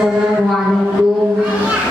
Assalamualaikum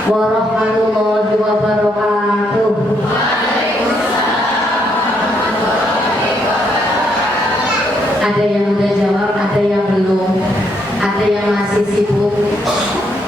warahmatullahi wabarakatuh. Ada yang udah jawab, ada yang belum, ada yang masih sibuk.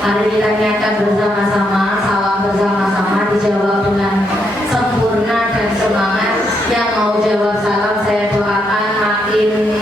Mari ditanyakan bersama-sama, sawah bersama-sama, dijawab dengan sempurna dan semangat. Yang mau jawab salam saya doakan makin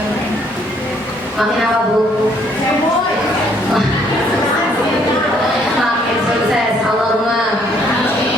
apa Bu? Makin sukses, Allahumma.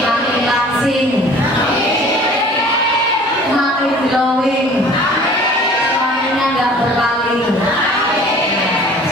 Makin langsing, makin glowing, suaminya nggak berpaling.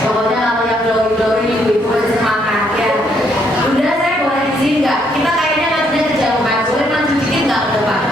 Pokoknya kalau yang glowing ibu-ibu semangat ya. Bunda, saya boleh izin nggak? Kita kayaknya majunya kejauhan, boleh maju dikit nggak ke depan?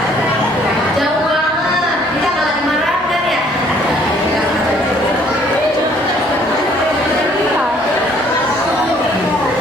Jauh banget, kita nggak lagi marah kan ya?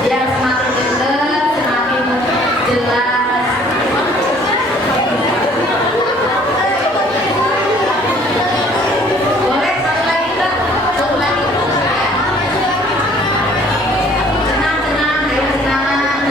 Ya semakin dekat, semakin jelas. Boleh satu lagi nggak? Satu lagi. Tenang, ayo tenang.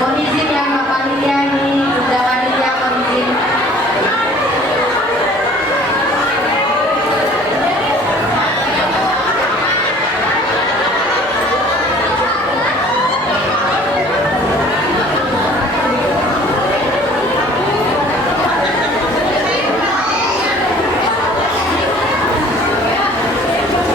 Mohon izin ya Pak Panitia ini, Bunda Panitia mohon izin.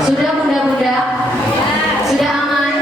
Sudah muda-muda? Sudah aman?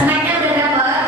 Snacknya udah dapet?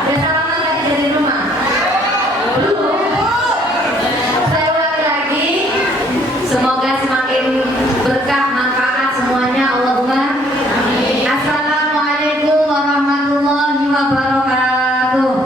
Udah sarapan lagi dari rumah? Belum? Saya ulang lagi. Semoga semakin berkah, manfaat semuanya. Allahumma. Assalamualaikum warahmatullahi wabarakatuh.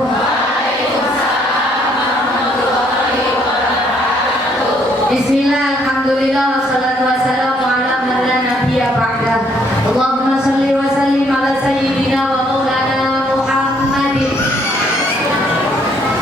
Bismillah, alhamdulillah, wassalatu wassalamu ala man la nabiyya ba'dah. Allahumma salli wa sallim ala sayyidina wa maulana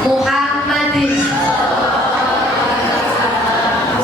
Muhammadin.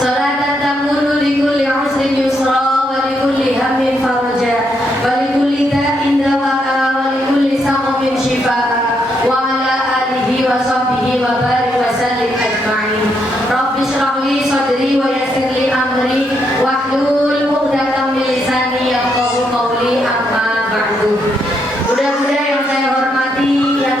Salatan tamuru li kulli usrin yusra wa li kulli hammin faraja wa li kulli da'in dawa'a wa li kulli saqamin shifaa'a wa ala alihi wa sahbihi wa barik wa sallim ajma'in. Rabbi shrah li sadri wa yassir li amri wahlul 'uqdatam min lisani yafqahu qawli, amma ba'du. Mudah-mudahan yang saya hormati, yang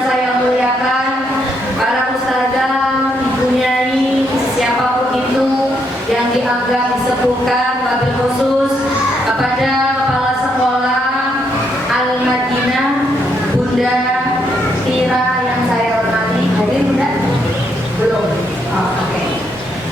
saya muliakan, para ustazah, ibu nyai, siapapun itu yang dianggap disepuhkan, wabil khusus kepada kepala sekolah Al-Madinah, Bunda Tira yang saya hormati. Hadir Bunda? Belum? Oh, oke.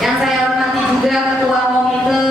Yang saya hormati juga Ketua Komite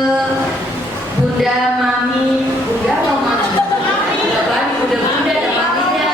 Bunda Mami, Bunda atau Mami? Bunda Bani, Bunda ada maminya.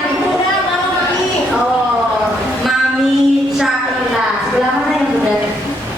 Oh, Mami Syaila. Sebelah mana yang Bunda?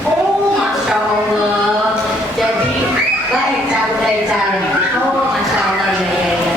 Oh, Masya Allah. Jadi baik Bunda Ica. Oh, Masya Allah, ya.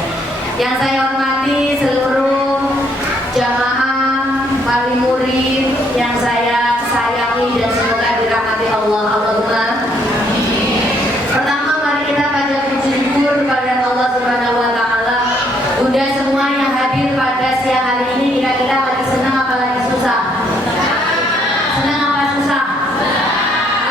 Yang saya hormati seluruh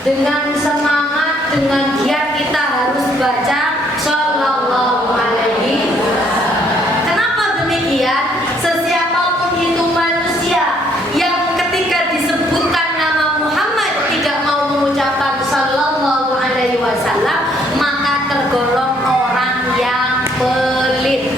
dengan semangat, dengan giat kita harus baca Shallallahu Alaihi Wasallam. Kenapa demikian? Sesiapapun itu manusia yang ketika disebutkan nama Muhammad tidak mau mengucapkan Shallallahu Alaihi Wasallam, maka tergolong orang yang pelit.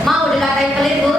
Mau dikatain pelit, Bu?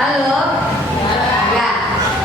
Halo? Ya.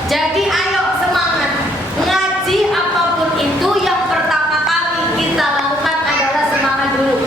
Jadi ayo semangat. Ngaji apapun itu yang pertama kali kita lakukan adalah semangat dulu.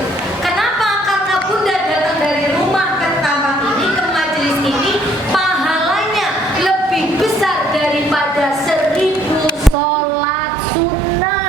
Kenapa? Karena Bunda datang dari rumah ke tempat ini, ke majelis ini, pahalanya lebih besar daripada 1000 sholat sunnah.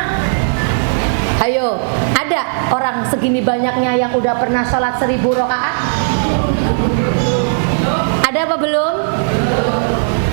Ayo, ada orang segini banyaknya yang udah pernah sholat 1000 rakaat? Ada apa belum?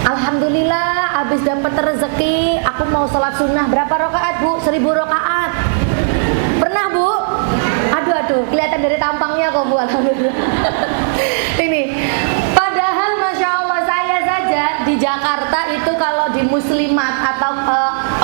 Alhamdulillah, habis dapat rezeki, aku mau sholat sunnah. Berapa rakaat, Bu? 1000 rakaat. Pernah, Bu? Aduh, kelihatan dari tampangnya kok, Bu. Alhamdulillah. Ini, padahal Masya Allah, saya saja di Jakarta itu kalau di Muslimat atau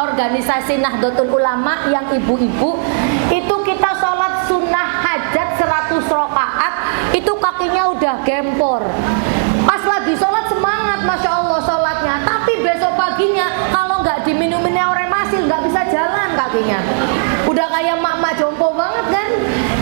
organisasi Nahdlatul Ulama yang ibu-ibu, itu kita sholat sunnah hajat 100 rakaat, itu kakinya udah gempor. Pas lagi sholat semangat, Masya Allah sholatnya. Tapi besok paginya kalau nggak diminuminnya orang masil nggak bisa jalan kakinya. Udah kayak mak-mak jompo banget kan.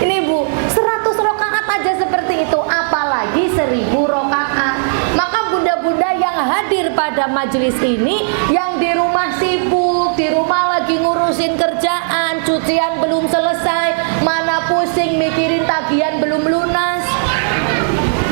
Ini Bu, 100 rakaat aja seperti itu, apalagi 1000 rakaat. Maka bunda-bunda yang hadir pada majelis ini, yang di rumah sibuk, di rumah lagi ngurusin kerjaan, cucian belum selesai, mana pusing mikirin tagihan belum lunas.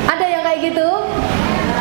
Ada yang kayak gitu?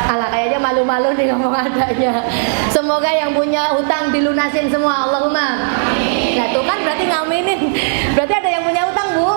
Alah, kayaknya malu-malu nih ngomong adanya. Semoga yang punya hutang dilunasin semua, Allahumma. Nah tuh kan berarti ngaminin. Berarti ada yang punya hutang, Bu?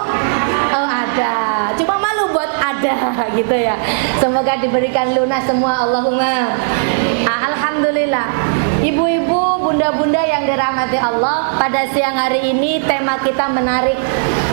Oh ada. Cuma malu buat ada gitu ya. Semoga diberikan lunas semua, Allahumma. Alhamdulillah. Ibu-ibu, bunda-bunda yang dirahmati Allah, pada siang hari ini tema kita menarik.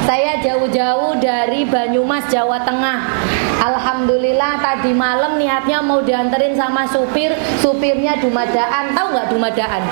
Saya jauh-jauh dari Banyumas, Jawa Tengah. Alhamdulillah tadi malam niatnya mau dianterin sama supir, supirnya Dumadaan. Tahu nggak Dumadaan?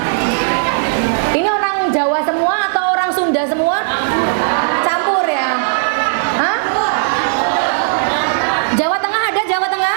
Ini orang Jawa semua atau orang Sunda semua? Campur ya? Hah? Jawa Tengah ada Jawa Tengah?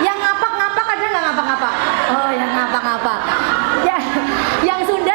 Yang ngapak-ngapak ada nggak ngapak-ngapak? Oh, yang ngapak-ngapak. Ya, yang Sunda?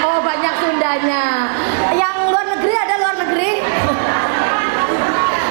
Oh, banyak Sundanya. Yang luar negeri ada luar negeri?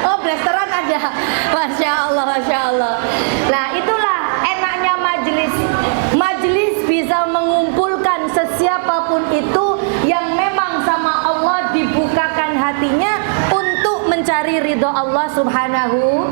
Oh, restoran ada. Masya Allah, Masya Allah. Nah, itulah enaknya majelis bisa mengumpulkan sesiapapun itu yang memang sama Allah dibukakan hatinya untuk mencari ridho Allah Subhanahu.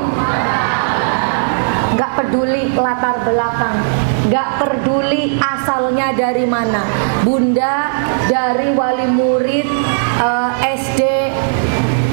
Gak peduli latar belakang, gak peduli asalnya dari mana. Bunda dari wali murid SD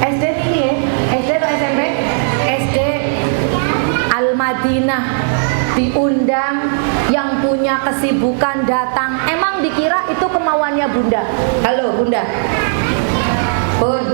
ini ya, SD atau SMP? SD Al-Madinah, diundang, yang punya kesibukan datang. Emang dikira itu kemauannya Bunda? Halo Bunda, Bun,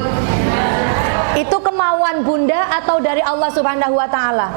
itu kemauan Bunda atau dari Allah Subhanahu wa Ta'ala?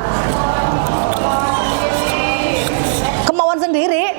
Kemauan sendiri.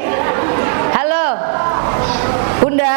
Halo Bunda,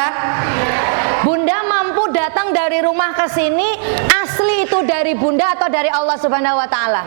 Bunda mampu datang dari rumah ke sini, asli itu dari Bunda atau dari Allah Subhanahu wa Ta'ala?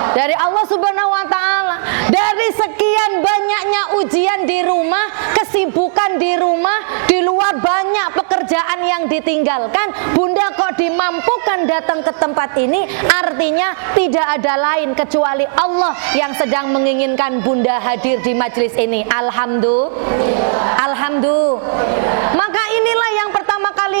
Dari Allah Subhanahu wa Ta'ala. Dari sekian banyaknya ujian di rumah, kesibukan di rumah, di luar banyak pekerjaan yang ditinggalkan, Bunda kok dimampukan datang ke tempat ini, artinya tidak ada lain kecuali Allah yang sedang menginginkan Bunda hadir di majelis ini. Alhamdulillah. Alhamdulillah. Maka inilah yang pertama kali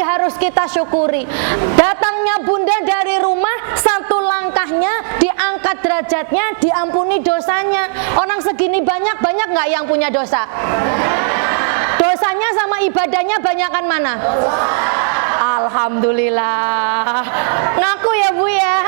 harus kita syukuri. Datangnya Bunda dari rumah, satu langkahnya diangkat derajatnya, diampuni dosanya. Orang segini banyak nggak yang punya dosa? Dosanya sama ibadahnya banyakan mana? Alhamdulillah. Ngaku ya Bu ya,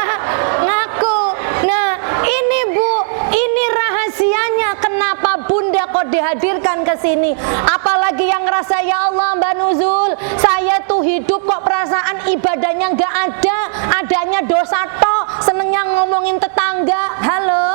ngaku. Nah ini Bu, ini rahasianya kenapa Bunda kok dihadirkan ke sini. Apalagi yang ngerasa, ya Allah Mbak Nuzul, saya tuh hidup kok perasaan ibadahnya nggak ada, adanya dosa tok, senengnya ngomongin tetangga. Halo,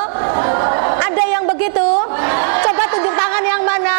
ada yang begitu? Coba tunjuk tangan yang mana?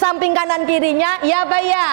samping kanan kirinya, ya Pak ya?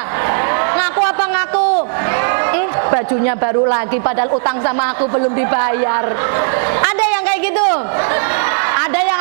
Ngaku apa ngaku? Bajunya baru lagi padahal utang sama aku belum dibayar. Ada yang kayak gitu? Ada yang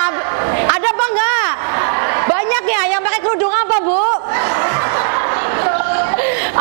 ada apa enggak? Banyak ya yang pakai kerudung apa, Bu?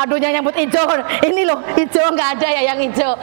Aduhnya nyambut hijau. Ini loh, hijau enggak ada ya yang hijau.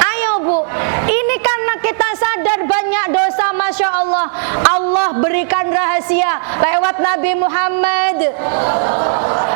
Ayo Bu, ini karena kita sadar banyak dosa, Masya Allah. Allah berikan rahasia lewat Nabi Muhammad,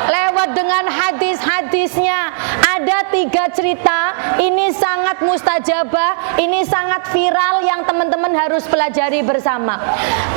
lewat dengan hadis-hadisnya. Ada 3 cerita, ini sangat mustajabah, ini sangat viral yang teman-teman harus pelajari bersama.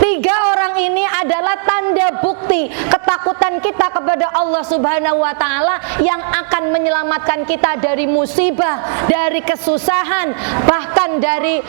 3 orang ini adalah tanda bukti ketakutan kita kepada Allah Subhanahu wa Ta'ala yang akan menyelamatkan kita dari musibah, dari kesusahan, bahkan dari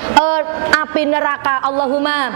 api neraka. Allahumma.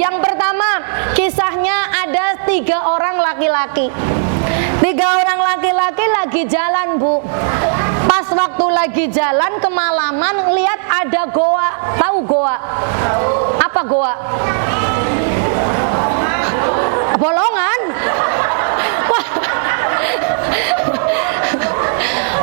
Yang pertama, kisahnya ada 3 orang laki-laki. 3 orang laki-laki lagi jalan, Bu. Pas waktu lagi jalan kemalaman, lihat ada goa. Tahu goa? Apa goa? Bolongan.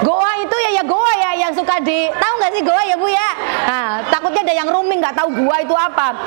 Goa itu ya goa ya yang suka tahu nggak sih goa ya Bu ya? Nah, takutnya ada yang roaming nggak tahu gua itu apa.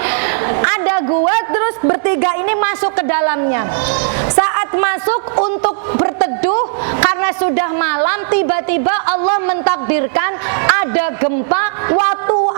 Ada gua, terus bertiga ini masuk ke dalamnya. Saat masuk untuk berteduh karena sudah malam, tiba-tiba Allah mentakdirkan ada gempa watu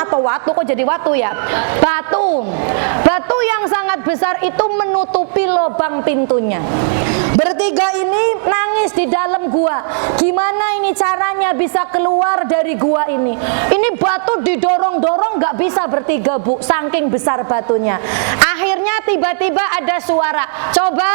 kok jadi watu ya? Batu yang sangat besar itu menutupi lubang pintunya. Bertiga ini nangis di dalam gua. Gimana ini caranya bisa keluar dari gua ini? Ini batu didorong-dorong nggak bisa bertiga, Bu, saking besar batunya. Akhirnya tiba-tiba ada suara, coba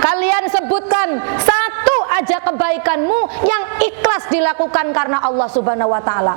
kalian sebutkan satu aja kebaikanmu yang ikhlas dilakukan karena Allah Subhanahu wa Ta'ala.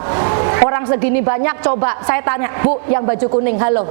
Orang segini banyak, coba saya tanya, Bu, yang baju kuning, halo.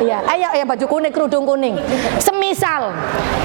Iya, ayo baju kuning, kerudung kuning. Semisal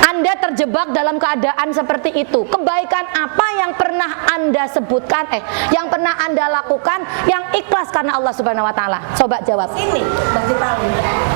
Anda terjebak dalam keadaan seperti itu, kebaikan apa yang pernah Anda sebutkan, yang pernah Anda lakukan yang ikhlas karena Allah Subhanahu wa Ta'ala? Coba jawab. Sini, Bang Cipali.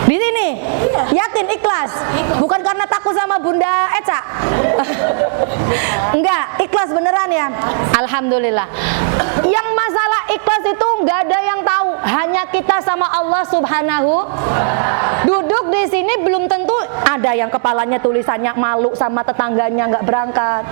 Di sini? Iya. Yakin ikhlas? Bukan karena takut sama Bunda Eca? Enggak, ikhlas beneran ya? Alhamdulillah. Yang masalah ikhlas itu enggak ada yang tahu, hanya kita sama Allah Subhanahu. Duduk di sini belum tentu ada yang kepalanya tulisannya malu sama tetangganya nggak berangkat,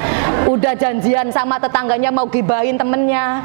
udah janjian sama tetangganya mau gibahin temennya.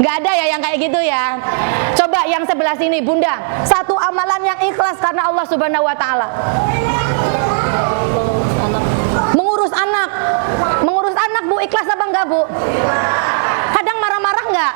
Nggak ada ya yang kayak gitu ya. Coba yang sebelah sini, Bunda, satu amalan yang ikhlas karena Allah Subhanahu wa Ta'ala. Mengurus anak, Bu, ikhlas apa enggak, Bu? Kadang marah-marah enggak?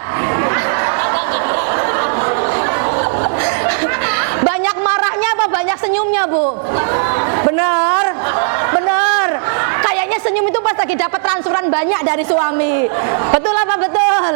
Banyak marahnya apa banyak senyumnya, Bu? Bener. Kayaknya senyum itu pas lagi dapat transferan banyak dari suami. Betul apa betul?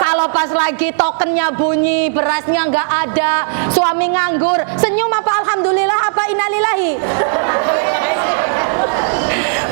Kalau pas lagi tokennya bunyi, berasnya nggak ada, suami nganggur, senyum apa alhamdulillah apa innalillahi?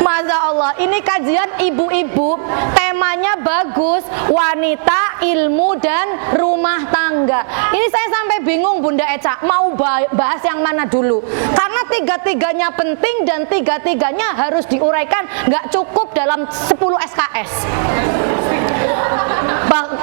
Masya Allah, ini kajian ibu-ibu, temanya bagus, wanita, ilmu, dan rumah tangga. Ini saya sampai bingung, Bunda Eca, mau bahas yang mana dulu? Karena tiga-tiganya penting dan tiga-tiganya harus diuraikan, nggak cukup dalam 10 SKS.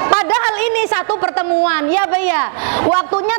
Padahal ini satu pertemuan, ya Be ya. Waktunya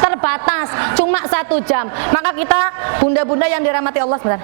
terbatas, cuma 1 jam. Maka kita, bunda-bunda yang dirahmati Allah, sebentar.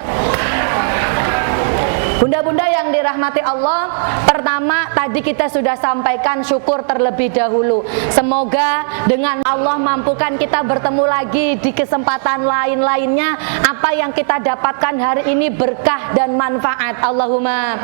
Bunda-bunda yang dirahmati Allah, pertama tadi kita sudah sampaikan syukur terlebih dahulu. Semoga dengan Allah mampukan kita bertemu lagi di kesempatan lain-lainnya. Apa yang kita dapatkan hari ini berkah dan manfaat. Allahumma.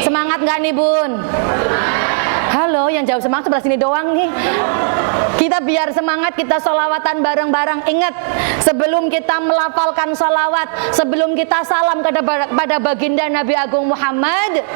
Semangat gak nih, Bun? Halo, yang jawab semangat sebelah sini doang nih. Kita biar semangat, kita sholawatan bareng-bareng. Ingat, sebelum kita melafalkan sholawat, sebelum kita salam pada baginda Nabi Agung Muhammad,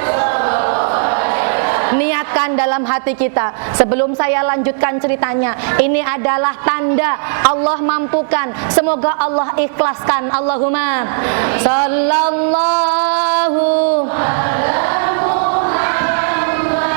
niatkan dalam hati kita. Sebelum saya lanjutkan ceritanya, ini adalah tanda Allah mampukan. Semoga Allah ikhlaskan. Allahumma sallallahu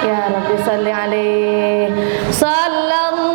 ya Rabbi salli alaihi sallallahu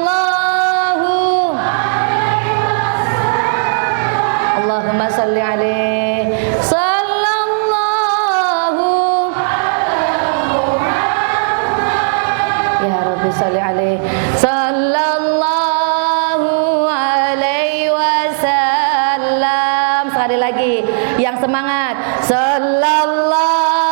Rabbi sholli alaihi sallallahu alaihi wasallam. Sekali lagi, yang semangat. Sallallahu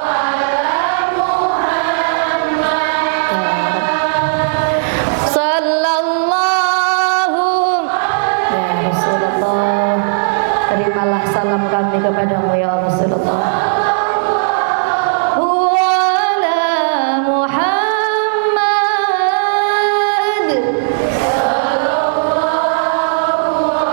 ala Muhammad. Sallallahu ya Rasulullah. Terimalah salam kami kepadamu ya Rasulullah.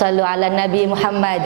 Sallu ala Nabi Muhammad.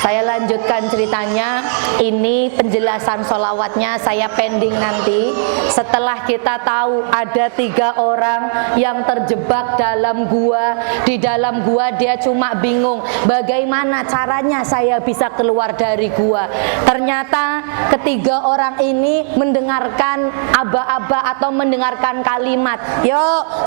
Saya lanjutkan ceritanya. Ini penjelasan sholawatnya saya pending nanti. Setelah kita tahu ada 3 orang yang terjebak dalam gua. Di dalam gua dia cuma bingung bagaimana caranya saya bisa keluar dari gua. Ternyata ketiga orang ini mendengarkan aba-aba atau mendengarkan kalimat, yuk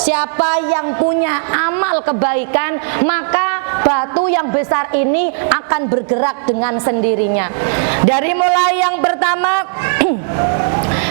siapa yang punya amal kebaikan maka batu yang besar ini akan bergerak dengan sendirinya. Dari mulai yang pertama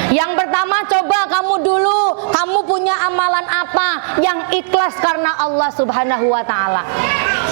yang pertama, coba kamu dulu, kamu punya amalan apa yang ikhlas karena Allah Subhanahu wa ta'ala.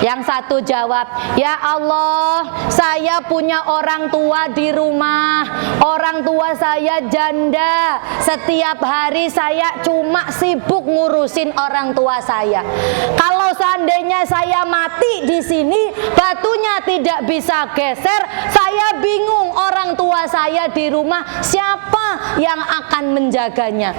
Yang satu jawab, ya Allah, saya punya orang tua di rumah. Orang tua saya janda. Setiap hari saya cuma sibuk ngurusin orang tua saya. Kalau seandainya saya mati di sini, batunya tidak bisa geser. Saya bingung orang tua saya di rumah, siapa yang akan menjaganya?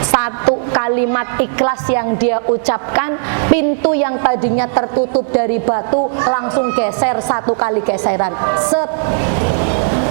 Satu kalimat ikhlas yang dia ucapkan, pintu yang tadinya tertutup dari batu langsung geser 1 kali geseran. Set.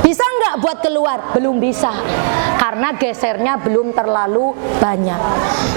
Bisa nggak buat keluar? Belum bisa, karena gesernya belum terlalu banyak.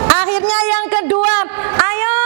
Akhirnya yang kedua, ayo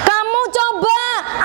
kamu coba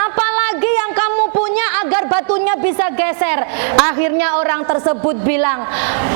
apalagi yang kamu punya agar batunya bisa geser. Akhirnya orang tersebut bilang,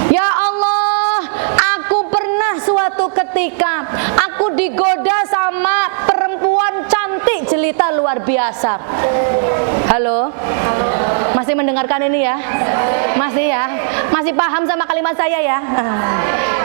ya Allah, aku pernah suatu ketika aku digoda sama perempuan cantik jelita luar biasa. Halo? Masih mendengarkan ini ya? Masih ya? Masih paham sama kalimat saya ya?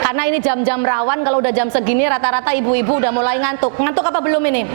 Karena ini jam-jam rawan, kalau udah jam segini rata-rata ibu-ibu udah mulai ngantuk. Ngantuk apa belum ini?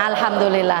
Alhamdulillah.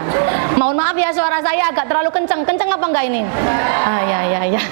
Mohon maaf ya, suara saya agak terlalu kenceng. Kenceng apa enggak ini? Ya.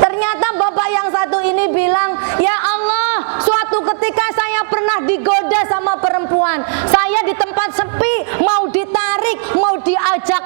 Ternyata bapak yang satu ini bilang, ya Allah, suatu ketika saya pernah digoda sama perempuan. Saya di tempat sepi, mau ditarik, mau diajak.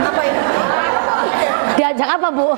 Apa ini? Diajak apa, Bu?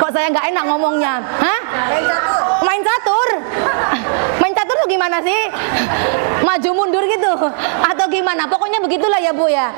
Kok saya nggak enak ngomongnya? Hah? Main catur. Main catur? Main catur tuh gimana sih? Maju mundur gitu? Atau gimana? Pokoknya begitulah ya, Bu ya.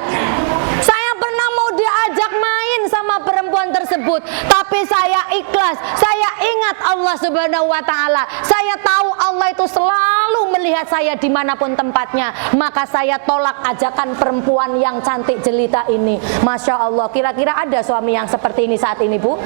Saya pernah mau diajak main sama perempuan tersebut, tapi saya ikhlas. Saya ingat Allah Subhanahu wa ta'ala. Saya tahu Allah itu selalu melihat saya dimanapun tempatnya. Maka saya tolak ajakan perempuan yang cantik jelita ini. Masya Allah. Kira-kira ada suami yang seperti ini saat ini, Bu?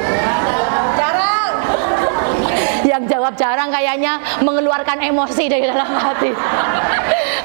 Jarang. Yang jawab jarang kayaknya mengeluarkan emosi dari dalam hati.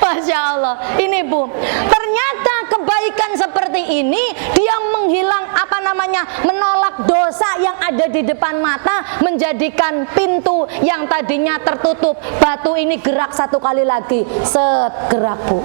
Masya Allah. Ini, Bu, ternyata kebaikan seperti ini dia menolak dosa yang ada di depan mata, menjadikan pintu yang tadinya tertutup batu ini gerak 1 kali lagi. Set, gerak, Bu.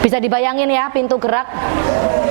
Bisa dibayangin ya, pintu gerak.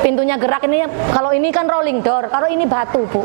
Pintunya gerak ini, kalau ini kan rolling door, kalau ini batu, Bu.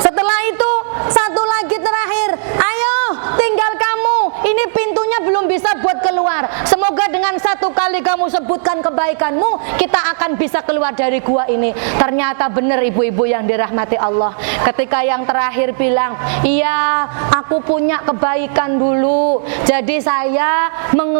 Setelah itu, satu lagi terakhir. Ayo, tinggal kamu. Ini pintunya belum bisa buat keluar. Semoga dengan 1 kali kamu sebutkan kebaikanmu, kita akan bisa keluar dari gua ini. Ternyata benar, ibu-ibu yang dirahmati Allah. Ketika yang terakhir bilang, iya, aku punya kebaikan dulu. Jadi saya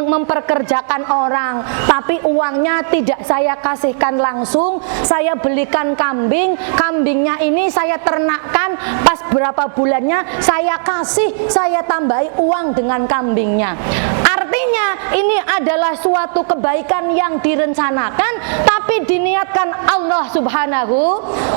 memperkerjakan orang, tapi uangnya tidak saya kasihkan langsung. Saya belikan kambing, kambingnya ini saya ternakkan. Pas berapa bulannya saya kasih, saya tambahi uang dengan kambingnya. Artinya Artinya ini adalah suatu kebaikan yang direncanakan tapi diniatkan Allah Subhanahu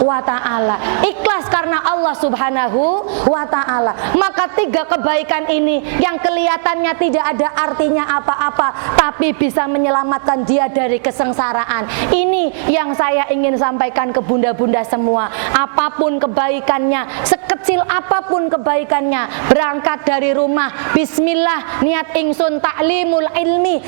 wa ta'ala. Ikhlas karena Allah Subhanahu wa ta'ala. Maka 3 kebaikan ini yang kelihatannya tidak ada artinya apa-apa tapi bisa menyelamatkan dia dari kesengsaraan. Ini yang saya ingin sampaikan ke bunda-bunda semua. Apapun kebaikannya, sekecil apapun kebaikannya, berangkat dari rumah, bismillah, niat ingsun ta'limul ilmi,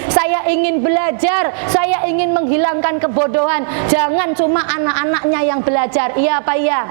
saya ingin belajar, saya ingin menghilangkan kebodohan. Jangan cuma anak-anaknya yang belajar. Iya apa iya?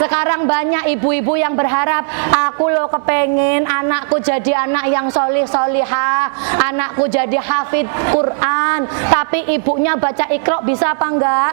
Sekarang banyak ibu-ibu yang berharap, aku loh kepengen anakku jadi anak yang solih-solihah, anakku jadi hafid Quran, tapi ibunya baca Iqra, bisa apa enggak?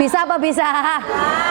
Bisa apa bisa?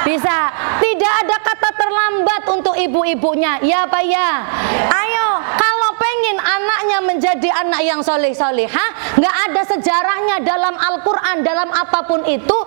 Bisa. Tidak ada kata terlambat untuk ibu-ibunya. Ya apa ya? Ayo, kalau pengen anaknya menjadi anak yang soleh-solehah, nggak ada sejarahnya dalam Al-Quran, dalam apapun itu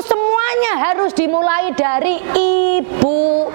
semuanya harus dimulai dari ibu.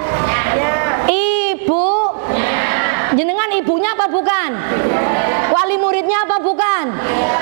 Ibu. Jenengan ibunya apa bukan? Wali muridnya apa bukan?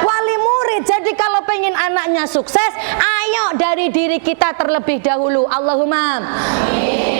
Wali murid. Jadi kalau pengen anaknya sukses, ayo dari diri kita terlebih dahulu. Allahumma.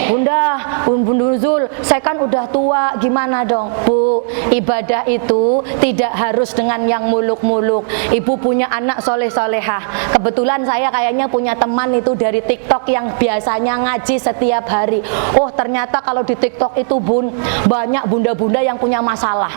Bunda Nuzul, saya kan udah tua, gimana dong? Bu, ibadah itu tidak harus dengan yang muluk-muluk. Ibu punya anak soleh-solehah. Kebetulan saya kayaknya punya teman itu dari TikTok yang biasanya ngaji setiap hari. Oh, ternyata kalau di TikTok itu Bun, banyak bunda-bunda yang punya masalah.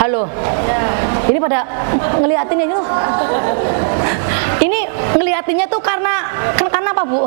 Halo. Ini pada ngeliatin ini tuh. Ini ngeliatinnya tuh karena apa, Bu?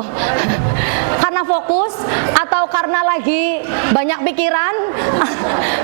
Karena fokus atau karena lagi banyak pikiran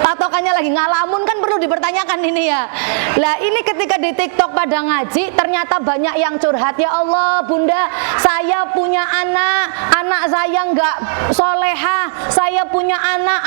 atau karena lagi ngalamun, kan perlu dipertanyakan ini ya. Lah ini ketika di TikTok pada ngaji ternyata banyak yang curhat, ya Allah Bunda, saya punya anak saya nggak solehah, saya punya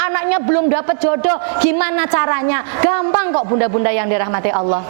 anaknya belum dapat jodoh, gimana caranya? Gampang kok bunda-bunda yang dirahmati Allah.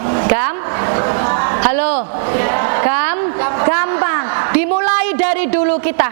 Halo. Gampang. Dimulai dari dulu kita.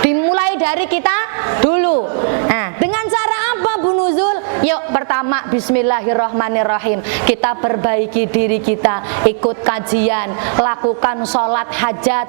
Dimulai dari kita dulu. Nah, dengan cara apa Bu Nuzul? Yuk, pertama bismillahirrahmanirrahim. Kita perbaiki diri kita, ikut kajian, lakukan sholat hajat.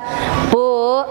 Bu.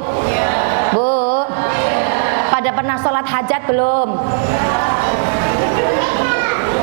Pada pernah sholat hajat belum?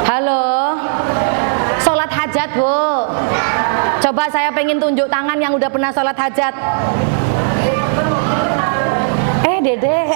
Halo. Sholat hajat, Bu. Coba saya pengen tunjuk tangan yang udah pernah sholat hajat. Dede.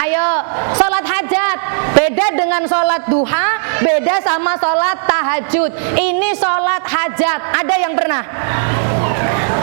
Ayo, sholat hajat beda dengan sholat duha, beda sama sholat tahajud. Ini sholat hajat. Ada yang pernah?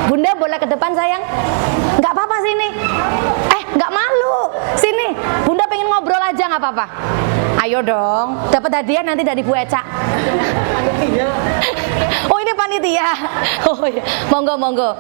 Bunda boleh ke depan sayang? Nggak apa-apa sini. Nggak malu. Sini, Bunda pengen ngobrol aja nggak apa-apa. Ayo dong, dapat hadiah nanti dari Bu Eca. Oh ini panitia. Oh iya, monggo.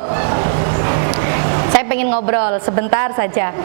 Saya pengen ngobrol sebentar saja.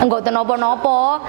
Enggak nopo-nopo.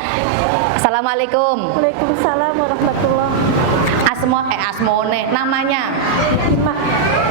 Assalamualaikum. Waalaikumsalam warahmatullahi. Asmone, namanya?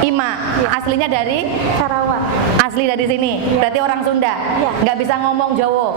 Ima. Ya. Aslinya dari? Sarawak. Asli dari sini. Ya. Berarti orang Sunda. Ya. Nggak bisa ngomong Jawa.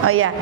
Oh iya.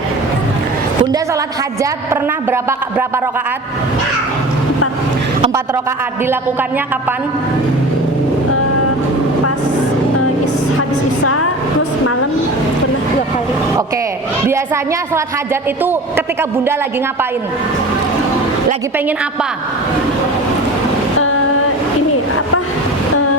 Bunda sholat hajat pernah berapa rakaat? 4 rakaat. Dilakukannya kapan? Pas habis isya, terus malam pernah 2 kali. Oke. Biasanya sholat hajat itu ketika Bunda lagi ngapain? Lagi pengen apa?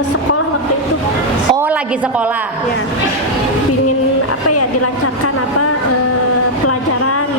Sekolah waktu itu. Oh, lagi sekolah. Ya. Pingin dilancarkan pelajaran.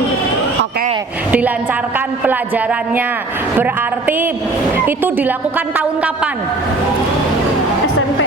Oke, dilancarkan pelajarannya. Berarti itu dilakukan tahun kapan? SMP.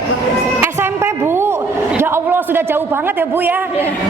SMP, Bu. Ya Allah, sudah jauh banget ya, Bu ya.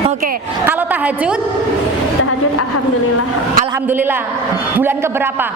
Oke. Kalau tahajud? Tahajud alhamdulillah. Alhamdulillah. Bulan keberapa?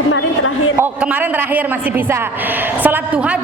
Kemarin terakhir. Oh, kemarin terakhir masih bisa. Salat duha?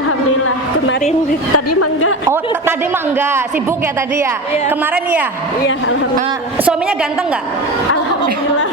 Alhamdulillah. Kemarin tadi mah enggak. Oh, tadi mah enggak. Sibuk ya tadi ya? Iya. Kemarin iya? Iya, alhamdulillah. Suaminya ganteng enggak? Alhamdulillah.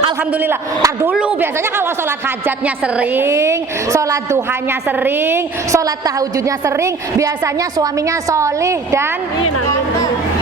Alhamdulillah. Tar dulu, biasanya kalau sholat hajatnya sering, sholat duhanya sering, sholat tahajudnya sering, biasanya suaminya solih dan Amin.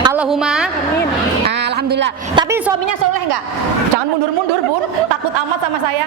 Allahumma. Amin. Alhamdulillah. Alhamdulillah. Tapi suaminya soleh nggak? Jangan mundur-mundur Bun, takut amat sama saya.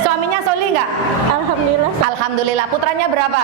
Suaminya soleh nggak? Alhamdulillah. Alhamdulillah. Putranya berapa?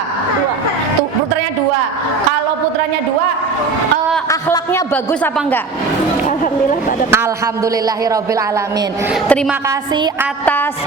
2. Putranya 2. Kalau putranya 2, akhlaknya bagus apa enggak? Alhamdulillah pada. Alhamdulillahirabbil alamin. Terima kasih atas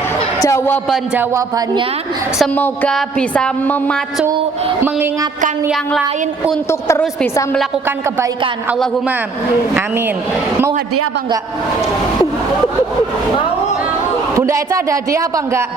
jawaban-jawabannya. Semoga bisa memacu, mengingatkan yang lain untuk terus bisa melakukan kebaikan. Allahumma amin. Mau hadiah apa enggak? Bunda Eca ada hadiah apa enggak?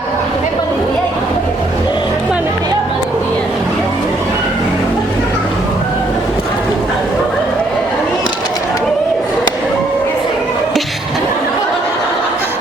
Mana?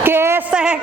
Gesek.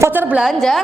Voucher belanja.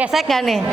Gesek gak nih?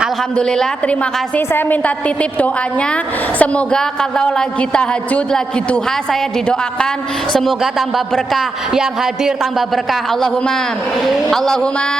Alhamdulillah, terima kasih. Saya minta titip doanya. Semoga kalau lagi tahajud, lagi duha, saya didoakan semoga tambah berkah. Yang hadir tambah berkah. Allahumma. Allahumma.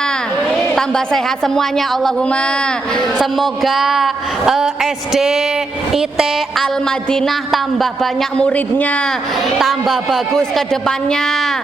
Tambah sehat semuanya. Allahumma. Semoga SD IT Al Madinah tambah banyak muridnya, tambah bagus ke depannya.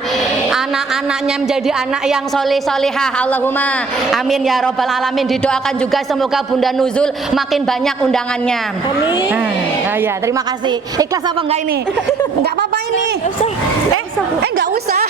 Anak-anaknya menjadi anak yang soleh-solehah. Allahumma. Amin ya robbal alamin. Didoakan juga semoga Bunda Nuzul makin banyak undangannya. Amin. Ya, terima kasih. Ikhlas apa enggak ini? Enggak apa-apa ini. Enggak usah.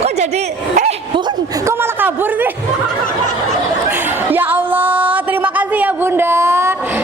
Kok jadi Bun, kok malah kabur sih? Ya Allah, terima kasih ya Bunda.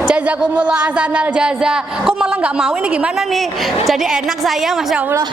Jazakumullah ahsanal jaza. Kok malah enggak mau, ini gimana nih? Jadi enak saya, Masya Allah.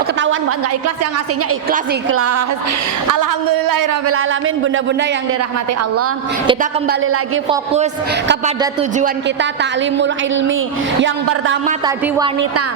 Ketahuan banget nggak ikhlas, yang ngasihnya ikhlas. Alhamdulillahirabbil alamin. Bunda-bunda yang dirahmati Allah, kita kembali lagi fokus kepada tujuan kita, ta'limul ilmi. Yang pertama tadi wanita.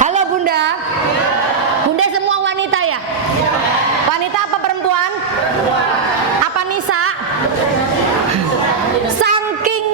Halo Bunda. Bunda semua wanita ya? Wanita apa perempuan? Apa nisa? Saking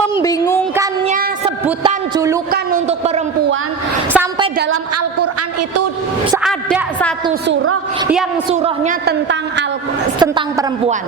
membingungkannya sebutan julukan untuk perempuan, sampai dalam Al-Quran itu ada satu surah yang surahnya tentang perempuan.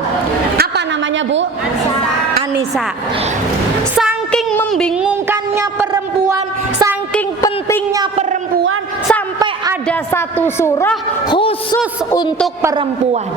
Apa namanya Bu? An-Nisa. Saking membingungkannya perempuan, saking pentingnya perempuan, sampai ada satu surah khusus untuk perempuan.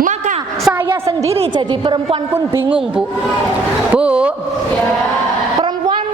Maka saya sendiri jadi perempuan pun bingung Bu. Perempuan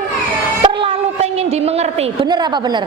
terlalu pengen dimengerti. Bener apa bener?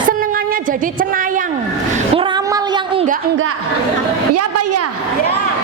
Senengannya jadi cenayang, ngeramal yang enggak-enggak. Ya apa ya?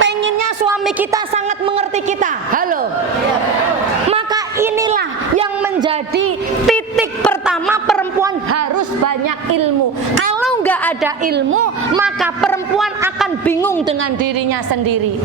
Pengennya suami kita sangat mengerti kita. Halo. Maka inilah yang menjadi titik pertama, perempuan harus banyak ilmu. Kalau nggak ada ilmu, maka perempuan akan bingung dengan dirinya sendiri.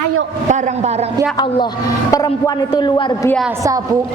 Ayo bareng-bareng. Ya Allah, perempuan itu luar biasa Bu.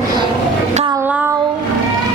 Kalau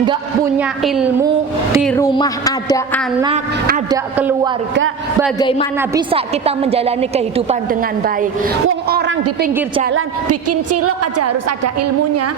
nggak punya ilmu, di rumah ada anak, ada keluarga, bagaimana bisa kita menjalani kehidupan dengan baik? Wong orang di pinggir jalan bikin cilok aja harus ada ilmunya.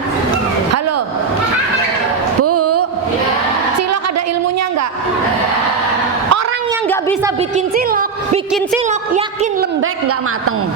Halo Bu, cilok ada ilmunya nggak? Orang yang nggak bisa bikin cilok yakin lembek nggak mateng.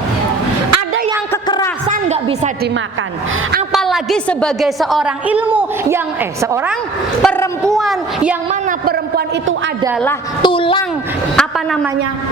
Ada yang kekerasan nggak bisa dimakan. Apalagi sebagai seorang ilmu yang seorang perempuan, yang mana perempuan itu adalah tulang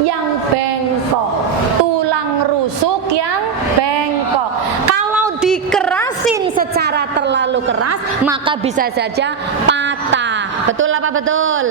yang bengkok, tulang rusuk yang bengkok. Kalau dikerasin secara terlalu keras, maka bisa saja patah. Betul apa betul?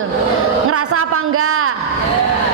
Ngerasa apa enggak?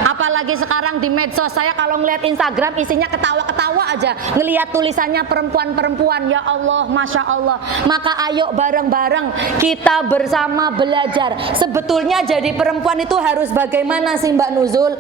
Apalagi sekarang di medsos, saya kalau ngelihat Instagram isinya ketawa-ketawa aja, ngelihat tulisannya perempuan-perempuan. Ya Allah, Masya Allah. Maka ayo bareng-bareng kita bersama belajar. Sebetulnya jadi perempuan itu harus bagaimana sih Mbak Nuzul?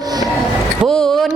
Bun,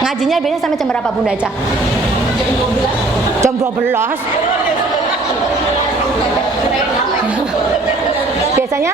ngajinya biasanya sampai jam berapa Bunda Eca? Jam 12. Biasanya?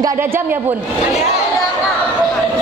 Nggak ada jam ya Bun?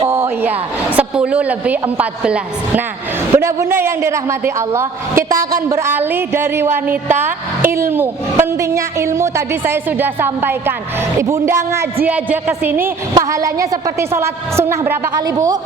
Oh iya, 10:14. Nah, bunda-bunda yang dirahmati Allah, kita akan beralih dari wanita ilmu. Pentingnya ilmu tadi saya sudah sampaikan. Ibunda ngaji aja ke sini pahalanya seperti sholat sunnah berapa kali, Bu?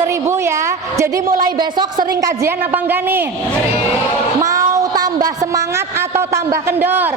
1000 ya. Jadi mulai besok sering kajian apa enggak nih? Mau tambah semangat atau tambah kendor?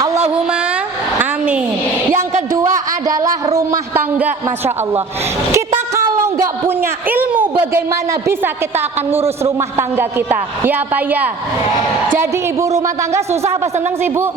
Allahumma amin. Yang kedua adalah rumah tangga. Masya Allah, kita kalau nggak punya ilmu, bagaimana bisa kita akan ngurus rumah tangga kita? Ya apa ya? Jadi ibu rumah tangga susah apa senang sih, Bu?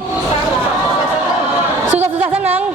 Susah-susah senang?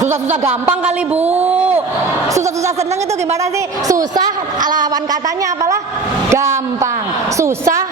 Susah-susah gampang kali, Bu. Susah-susah senang itu gimana sih? Susah lawan katanya apalah? Gampang. Susah,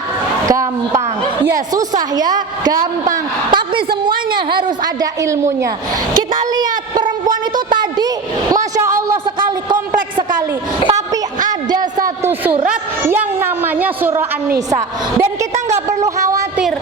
gampang. Ya susah ya, gampang. Tapi semuanya harus ada ilmunya. Kita lihat perempuan itu tadi, Masya Allah sekali, kompleks sekali. Tapi ada satu surat yang namanya surah An-Nisa. Dan kita nggak perlu khawatir.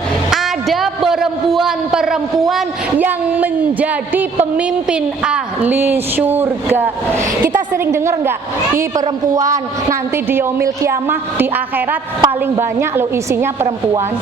Ada perempuan-perempuan yang menjadi pemimpin ahli surga. Kita sering dengar nggak? Di perempuan nanti di yaumil kiamah, di akhirat paling banyak loh isinya perempuan.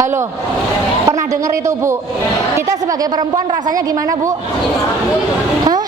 Halo, pernah dengar itu, Bu? Kita sebagai perempuan rasanya gimana, Bu? Hah?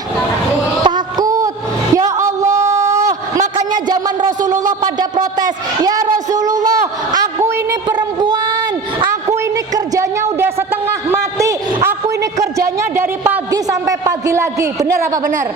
Takut. Ya Allah, makanya zaman Rasulullah pada protes. Ya Rasulullah, aku ini perempuan, aku ini kerjanya udah setengah mati, aku ini kerjanya dari pagi sampai pagi lagi. Benar apa benar?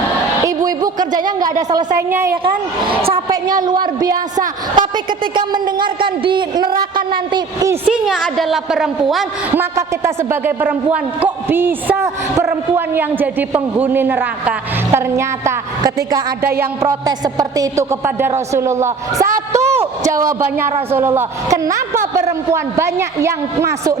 Ibu-ibu kerjanya nggak ada selesainya ya kan? Capeknya luar biasa. Tapi ketika mendengarkan di neraka nanti isinya adalah perempuan, maka kita sebagai perempuan, kok bisa perempuan yang jadi penghuni neraka? Ternyata ketika ada yang protes seperti itu kepada Rasulullah, satu jawabannya Rasulullah, kenapa perempuan banyak yang masuk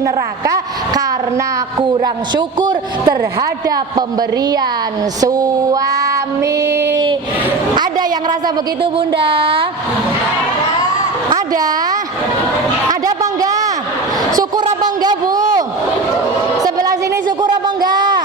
neraka? Karena kurang syukur terhadap pemberian suami. Ada yang rasa begitu, Bunda? Ada? Ada apa enggak? Syukur apa enggak, Bu? Sebelah sini syukur apa enggak?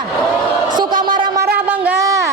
Suka marah-marah apa enggak?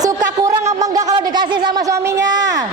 Suka kurang apa enggak kalau dikasih sama suaminya?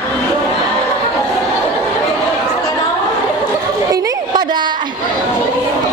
Ini pada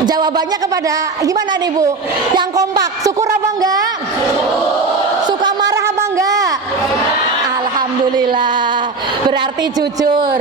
jawabannya kepada gimana nih, Bu? Yang kompak, syukur apa enggak? Suka marah apa enggak? Alhamdulillah, berarti jujur.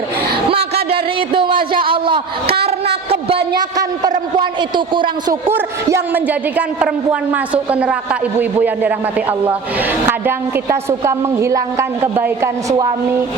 Maka dari itu Masya Allah, karena kebanyakan perempuan itu kurang syukur yang menjadikan perempuan masuk ke neraka. Ibu-ibu yang dirahmati Allah, kadang kita suka menghilangkan kebaikan suami.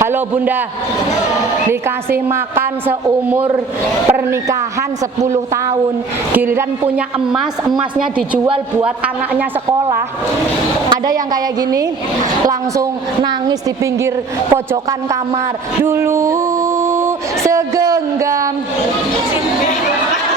Halo Bunda, dikasih makan seumur pernikahan 10 tahun, giliran punya emas, emasnya dijual buat anaknya sekolah. Ada yang kayak gini, langsung nangis di pinggir pojokan kamar. Dulu segenggam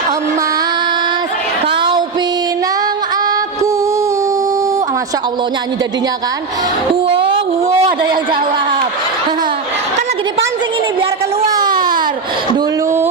emas kau pinang aku. Masya Allah, nyanyi jadinya kan. Wow, wow, ada yang jawab. Kan lagi dipancing ini biar keluar. Dulu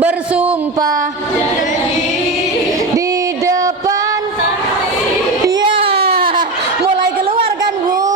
bersumpah di depan, ya mulai keluar kan, Bu.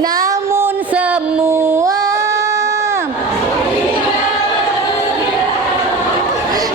Namun semua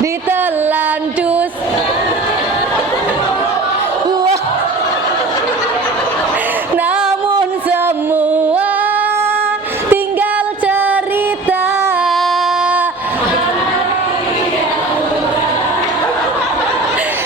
ditelan dus. Wah. Namun semua tinggal cerita.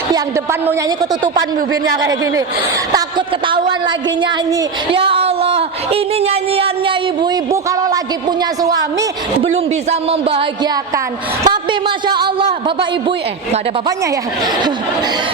Yang depan mau nyanyi ketutupan bibirnya kayak gini, takut ketahuan lagi nyanyi. Ya Allah, ini nyanyiannya ibu-ibu kalau lagi punya suami belum bisa membahagiakan. Tapi Masya Allah, bapak ibu, nggak ada bapaknya ya.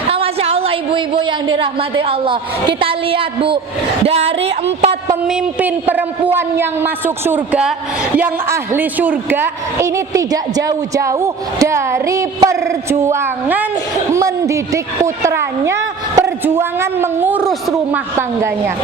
Nah, Masya Allah ibu-ibu yang dirahmati Allah, kita lihat Bu, dari 4 pemimpin perempuan yang masuk surga, yang ahli surga, ini tidak jauh-jauh dari perjuangan mendidik putranya, perjuangan mengurus rumah tangganya.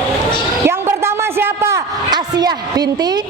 Yang pertama siapa? Asiyah binti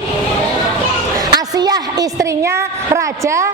Asiyah, istrinya Raja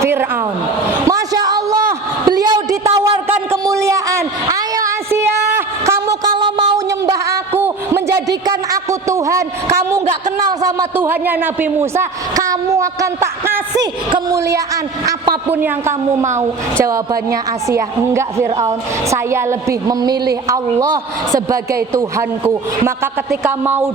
Fir'aun. Masya Allah, beliau ditawarkan kemuliaan. Ayo Asiyah, kamu kalau mau nyembah aku, menjadikan aku Tuhan, Tuhan, kamu nggak kenal sama Tuhannya Nabi Musa, kamu akan tak kasih kemuliaan apapun yang kamu mau. Jawabannya Asiyah, enggak Fir'aun, saya lebih memilih Allah sebagai Tuhanku. Maka ketika mau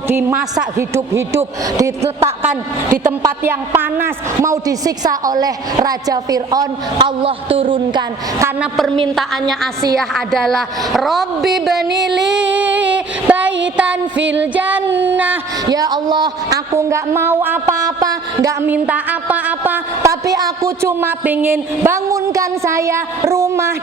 dimasak hidup-hidup, diletakkan di tempat yang panas, mau disiksa oleh Raja Fir'aun, Allah turunkan. Karena permintaannya Asiyah adalah Robbi benili baitan fil jannah. Ya Allah, aku nggak mau apa-apa, nggak minta apa-apa, tapi aku cuma pingin bangunkan saya rumah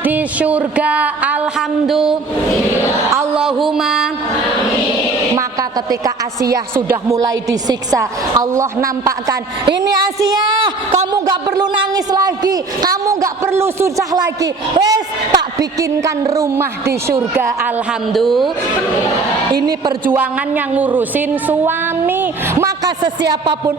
di surga. Alhamdulillah, Allahumma amin. Maka ketika Asiyah sudah mulai disiksa, Allah nampakkan, ini Asiyah, kamu nggak perlu nangis lagi, kamu nggak perlu susah lagi, wes tak bikinkan rumah di surga. Alhamdulillah. Ini perjuangan yang ngurusin suami. Maka sesiapapun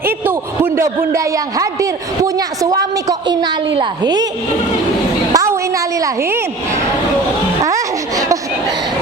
itu, bunda-bunda yang hadir punya suami kok innalillahi. Tahu innalillahi?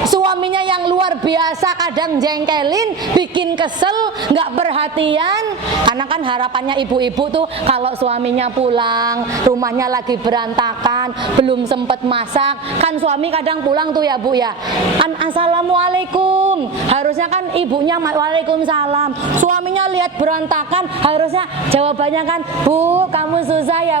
Suaminya yang luar biasa, kadang jengkelin, bikin kesel, nggak perhatian. Karena kan harapannya ibu-ibu tuh kalau suaminya pulang, rumahnya lagi berantakan, belum sempet masak, kan suami kadang pulang tuh ya Bu ya, kan assalamualaikum, harusnya kan ibunya waalaikumsalam, suaminya lihat berantakan, harusnya jawabannya kan, Bu kamu susah ya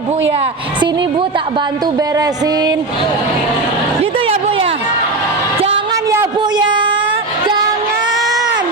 Bu ya, sini Bu tak bantu beresin, gitu ya Bu ya. Jangan ya Bu ya, jangan.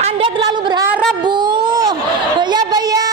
Anda terlalu berharap Bu, ya Bu ya.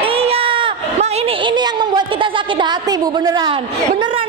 Iya, mak ini yang membuat kita sakit hati Bu, beneran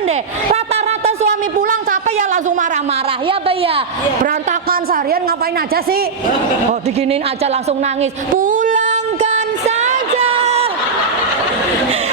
deh. Rata-rata suami pulang capek ya langsung marah-marah, ya Bu ya. Berantakan seharian ngapain aja sih? Oh diginin aja langsung nangis. Pulangkan saja.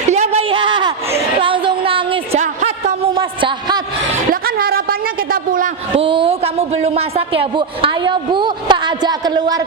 Ya Bu ya, langsung nangis, jahat kamu Mas, jahat. Lah kan harapannya kita pulang, Bu kamu belum masak ya Bu, ayo Bu tak ajak keluar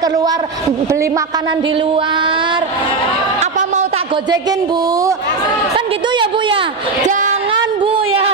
beli makanan di luar, apa mau tak gojekin Bu, kan gitu ya Bu ya. Jangan Bu ya,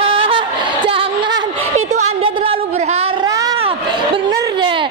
jangan, itu Anda terlalu berharap, bener deh.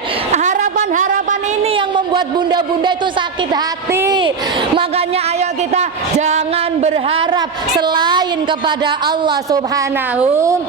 Harapan ini yang membuat bunda-bunda itu sakit hati. Makanya ayo kita jangan berharap selain kepada Allah Subhanahu.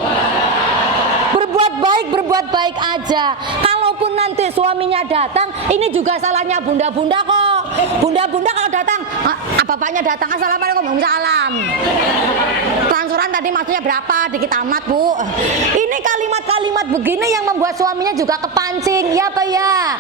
Berbuat baik aja. Kalaupun nanti suaminya datang, ini juga salahnya bunda-bunda kok. Bunda-bunda kalau datang, bapaknya datang, assalamualaikum, waalaikumsalam. Transferan tadi maksudnya berapa? Dikit amat Bu. Ini kalimat-kalimat begini yang membuat suaminya juga kepancing, ya Pak ya.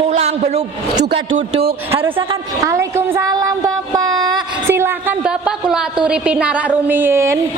Pulang belum juga duduk, harusnya kan, waalaikumsalam Bapak. Silahkan Bapak kula aturi pinarak rumiyin.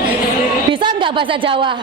Bisa nggak bahasa Jawa?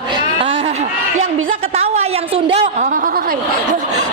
Yang bisa ketawa, yang Sunda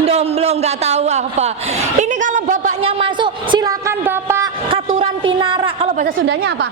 domblong nggak tahu apa. Ini kalau bapaknya masuk, silakan Bapak katuran pinara. Kalau bahasa Sundanya apa?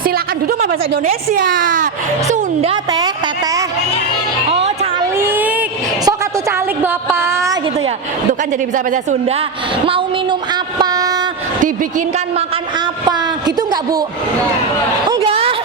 Silakan duduk mah bahasa Indonesia. Sunda teteh. Oh calik. Sok atuh calik Bapak gitu ya. Itu kan jadi bisa bahasa Sunda. Mau minum apa? Dibikinkan makan apa? Gitu nggak Bu? Enggak.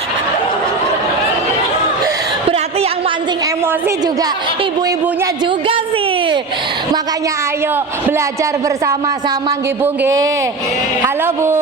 Berarti yang mancing emosi juga ibu-ibunya juga sih. Makanya ayo belajar bersama-sama nggih Bu nggih. Halo Bu,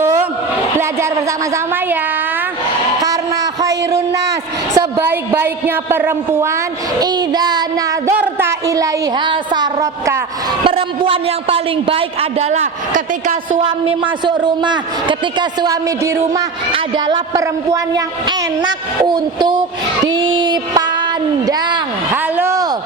belajar bersama-sama ya. Karena khairun nas, sebaik-baiknya perempuan, idza nadorta ilaiha sarotka. Perempuan yang paling baik adalah ketika suami masuk rumah, ketika suami di rumah adalah perempuan yang enak untuk dipandang. Halo.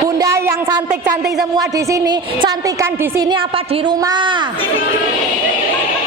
Bunda yang cantik-cantik semua di sini, cantikan di sini apa di rumah?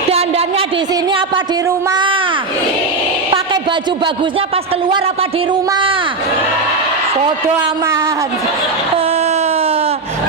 Dandannya di sini apa di rumah? Pakai baju bagusnya pas keluar apa di rumah? Bodo amat.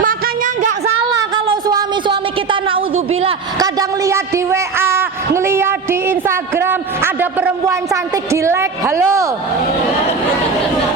Makanya nggak salah kalau suami-suami kita naudzubillah kadang lihat di WA, ngelihat di Instagram ada perempuan cantik di like. Halo.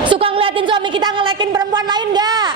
Suka ngeliatin suami kita ngelekin perempuan lain nggak?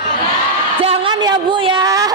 Jangan ya Bu ya.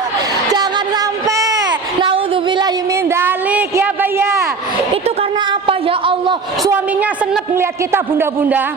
Jangan sampai. Naudzubillahi min dzalik ya Pak ya. Itu karena apa ya Allah? Suaminya senep ngeliat kita bunda-bunda.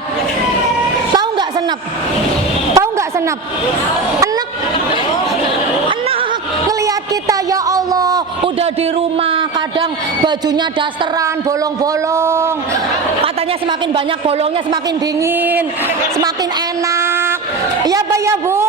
Tahu nggak senep? Tahu nggak senep? Enek. bajunya dasteran, bolong-bolong. Katanya semakin banyak bolongnya semakin dingin, semakin enak. Iya Pak ya Bu,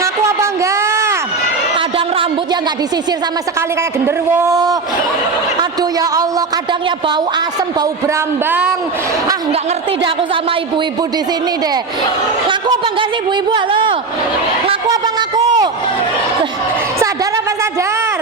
ngaku apa enggak? Kadang rambutnya nggak disisir sama sekali kayak genderuwo. Aduh ya Allah, kadangnya bau asem, bau berambang. Ah nggak ngerti deh aku sama ibu-ibu di sini deh. Ngaku apa enggak sih ibu-ibu? Halo, ngaku apa ngaku? Sadar apa sadar?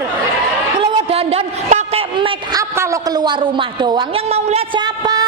Kalau dandan pakai make up kalau keluar rumah doang, yang mau lihat siapa?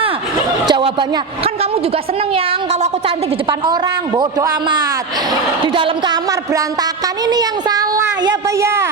Jawabannya, kan kamu juga seneng yang kalau aku cantik di depan orang. Bodoh amat. Di dalam kamar berantakan, ini yang salah ya Pak ya.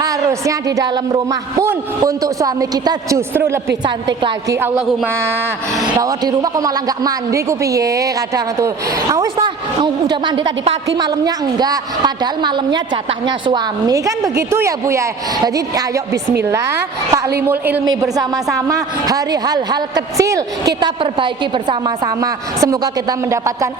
Harusnya di dalam rumah pun untuk suami kita justru lebih cantik lagi. Allahumma. Kalau di rumah kok malah nggak mandi ku piye kadang tuh. Wis lah, udah mandi tadi pagi, malamnya enggak. Padahal malamnya jatahnya suami. Kan begitu ya Bu ya. Jadi ayo bismillah, taklimul ilmi bersama-sama. Hari hal-hal kecil kita perbaiki bersama-sama. Semoga kita mendapatkan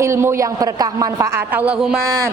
ilmu yang berkah manfaat. Allahumma.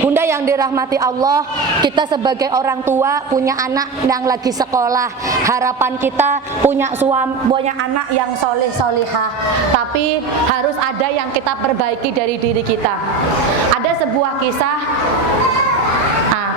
Bunda yang dirahmati Allah, kita sebagai orang tua punya anak yang lagi sekolah. Harapan kita punya anak yang soleh solihah. Tapi harus ada yang kita perbaiki dari diri kita. Ada sebuah kisah.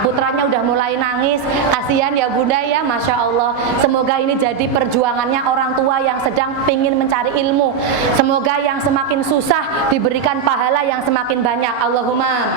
Putranya udah mulai nangis, kasihan ya Bunda ya, Masya Allah. Semoga ini jadi perjuangannya orang tua yang sedang ingin mencari ilmu. Semoga yang semakin susah diberikan pahala yang semakin banyak. Allahumma.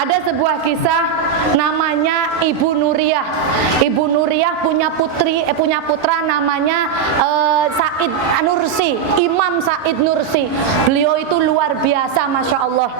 Ada sebuah kisah namanya Ibu Nuriyah. Ibu Nuriyah punya putra namanya Said Nursi, Imam Said Nursi. Beliau itu luar biasa, Masya Allah.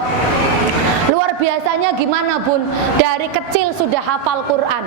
Luar biasanya gimana Bun? Dari kecil sudah hafal Quran,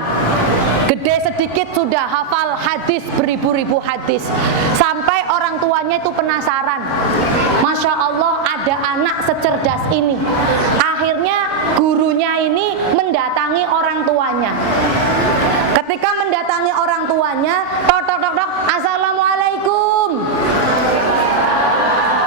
gede sedikit sudah hafal hadis, beribu-ribu hadis. Sampai orang tuanya itu penasaran, Masya Allah ada anak secerdas ini. Akhirnya gurunya ini mendatangi orang tuanya. Ketika mendatangi orang tuanya, tok tok tok tok, Assalamualaikum.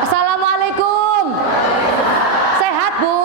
Assalamualaikum. Sehat Bu?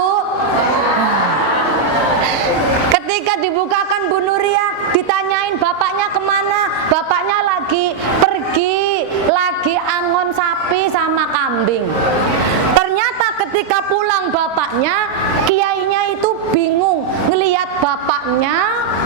Ketika dibukakan Bu Nuriyah, ditanyain bapaknya kemana? Bapaknya lagi pergi, lagi angon sapi sama kambing. Ternyata ketika pulang bapaknya, kiainya itu bingung ngelihat bapaknya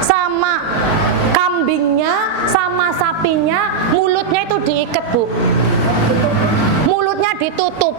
sama kambingnya sama sapinya, mulutnya itu diikat Bu. Mulutnya ditutup.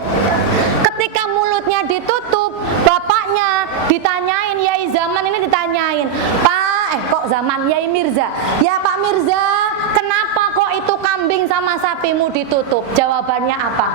Ketika mulutnya ditutup, bapaknya ditanyain, Yai Zaman ini ditanyain, Pak, kok Zaman, Yai Mirza, ya Pak Mirza, kenapa kok itu kambing sama sapimu ditutup? Jawabannya apa?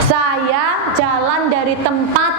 Saya jalan dari tempat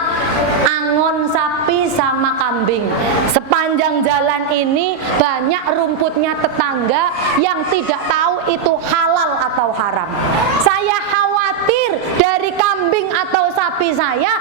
angon sapi sama kambing. Sepanjang jalan ini banyak rumputnya tetangga yang tidak tahu itu halal atau haram. Saya khawatir dari kambing atau sapi saya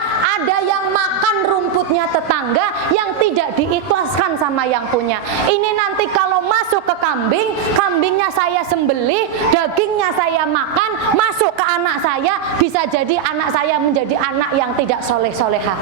ada yang makan rumputnya tetangga yang tidak diikhlaskan sama yang punya. Ini nanti kalau masuk ke kambing, kambingnya saya sembelih, dagingnya saya makan, masuk ke anak saya, bisa jadi anak saya menjadi anak yang tidak soleh-solehah.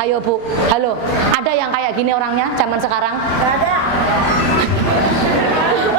Ayo Bu, halo, ada yang kayak gini orangnya zaman sekarang? Gak ada.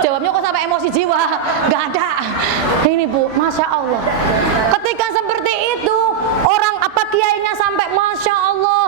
Jawabnya kok sampai emosi jiwa? Gak ada. Ini Bu, Masya Allah. Ketika seperti itu, orang apa kiainya sampai Masya Allah,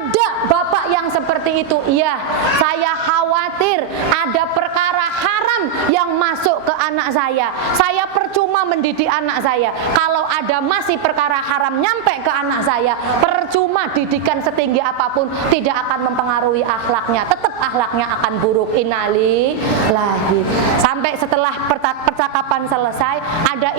ada bapak yang seperti itu. Iya, saya khawatir ada perkara haram yang masuk ke anak saya. Saya percuma mendidik anak saya. Kalau ada masih perkara haram nyampe ke anak saya, percuma didikan setinggi apapun, tidak akan mempengaruhi akhlaknya. Tetap akhlaknya akan buruk. Innalillahi. Sampai setelah percakapan selesai, ada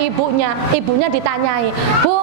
ibunya. Ibunya ditanyai, Bu,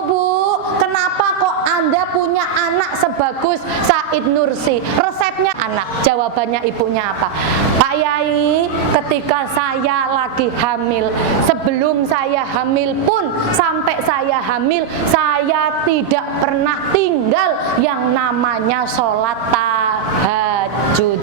kenapa kok Anda punya anak sebagus Said Nursi? Resepnya anak. Jawabannya ibunya apa? Pak Yai, ketika saya lagi hamil, sebelum saya hamil pun, sampai saya hamil, saya tidak pernah tinggal yang namanya sholat tahajud.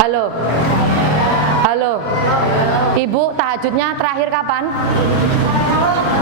Halo? Halo? Ibu, tahajudnya terakhir kapan?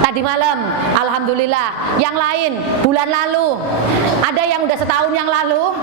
Tadi malam, alhamdulillah. Yang lain bulan lalu. Ada yang udah setahun yang lalu,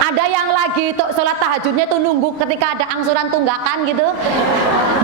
ada yang lagi lagi tuh sholat tahajudnya tuh nunggu ketika ada angsuran tunggakan gitu.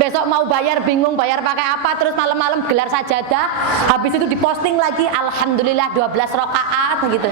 Besok mau bayar bingung bayar pakai apa, terus malam-malam gelar sajadah, habis itu diposting lagi alhamdulillah 12 rakaat gitu.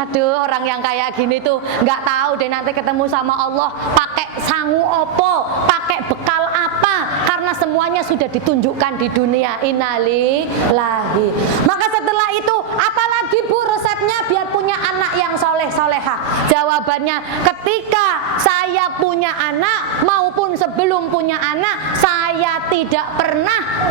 Aduh, orang yang kayak gini tuh nggak tahu deh nanti ketemu sama Allah pakai sangu opo, pakai bekal apa, karena semuanya sudah ditunjukkan di dunia. Innalillahi. Maka setelah itu apalagi Bu resepnya biar punya anak yang soleh soleha? Jawabannya, ketika saya punya anak maupun sebelum punya anak, saya tidak pernah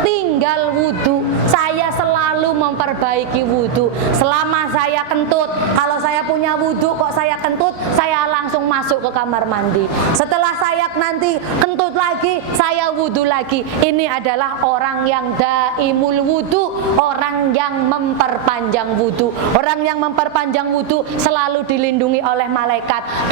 tinggal wudhu. Saya selalu memperbaiki wudhu. Selama saya kentut, kalau saya punya wudhu kok saya kentut, saya langsung masuk ke kamar mandi. Setelah saya nanti kentut lagi, saya wudhu lagi. Ini adalah orang yang daimul wudhu, orang yang memperpanjang wudhu. Orang yang memperpanjang wudhu selalu dilindungi oleh malaikat.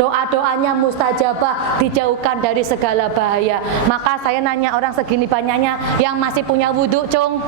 Doa-doanya mustajabah, dijauhkan dari segala bahaya. Maka saya nanya orang segini banyaknya yang masih punya wudhu, Cung.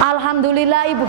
Alhamdulillah Ibu.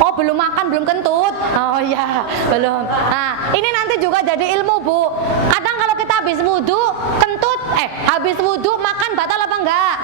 Oh belum makan, belum kentut. Oh iya, belum. Nah ini nanti juga jadi ilmu Bu. Kadang kalau kita habis wudhu, kentut, habis wudhu makan batal apa enggak?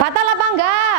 Batal apa enggak?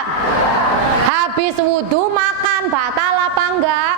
Habis wudhu makan batal apa enggak?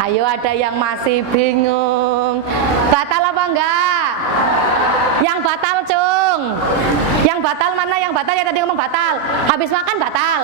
Ayo ada yang masih bingung. Batal apa enggak? Yang batal Cung. Yang batal mana yang batal ya tadi ngomong batal. Habis makan batal.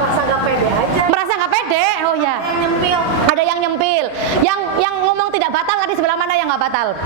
Merasa nggak pede aja. Merasa nggak pede? Oh ya. Yang nyempil. Ada yang nyempil. Yang ngomong tidak batal tadi sebelah mana yang nggak batal?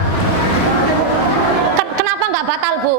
Kenapa nggak batal Bu?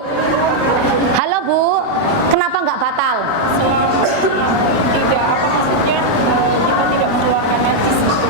Halo Bu, kenapa nggak batal?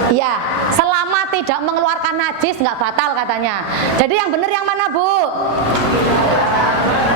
Ya, selama tidak mengeluarkan najis nggak batal katanya. Jadi yang benar yang mana Bu?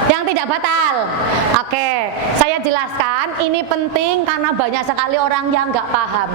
Yang tidak batal. Oke, saya jelaskan. Ini penting karena banyak sekali orang yang nggak paham.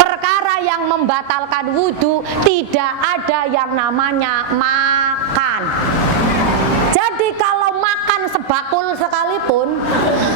Perkara yang membatalkan wudhu tidak ada yang namanya makan. Jadi kalau makan sebakul sekalipun,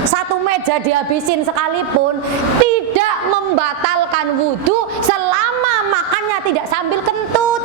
satu meja dihabisin sekalipun, tidak membatalkan wudhu selama makannya tidak sambil kentut.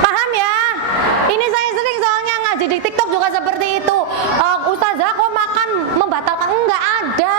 Paham ya? Ini saya sering soalnya ngaji di TikTok juga seperti itu. Ustazah kok makan membatalkan? Enggak ada.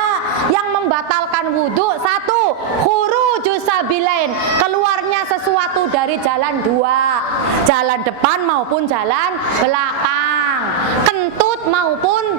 Yang membatalkan wudhu satu, khurujus sabilain, keluarnya sesuatu dari jalan dua, jalan depan maupun jalan belakang, kentut maupun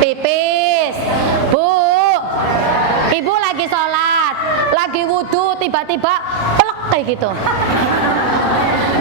pipis. Bu, Ibu lagi sholat, lagi wudhu, tiba-tiba pelek kayak gitu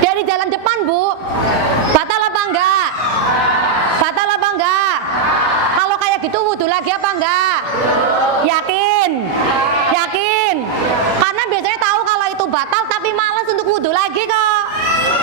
dari jalan depan Bu, batal apa enggak? Batal apa enggak? Kalau kayak gitu wudhu lagi apa enggak? Yakin? Yakin? Karena biasanya tahu kalau itu batal tapi malas untuk wudhu lagi kok.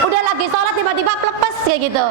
Udah lagi sholat tiba-tiba plepes kayak gitu.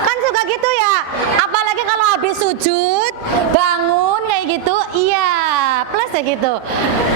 Kan suka gitu ya. Apalagi kalau habis sujud, bangun kayak gitu, iya, plus ya gitu.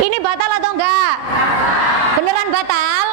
Ini batal atau enggak? Beneran batal?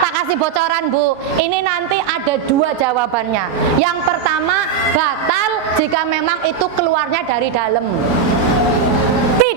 Tak kasih bocoran Bu. Ini nanti ada dua jawabannya. Yang pertama, batal jika memang itu keluarnya dari dalam.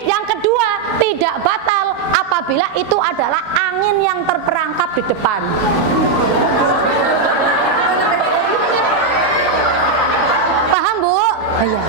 Yang kedua, tidak batal apabila itu adalah angin yang terperangkap di depan. Paham Bu? Oh, iya.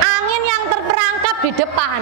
Angin yang terperangkap di depan.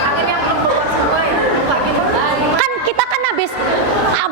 Angin yang keluar semua ya. Kan kita kan habis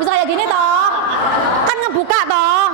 kayak gini toh, kan ngebuka toh.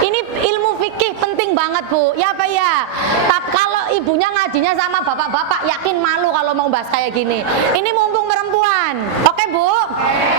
Ini ilmu fikih penting banget Bu, ya Pak ya. Tapi kalau ibunya ngajinya sama bapak-bapak, yakin malu kalau mau bahas kayak gini. Ini mumpung perempuan, oke Bu?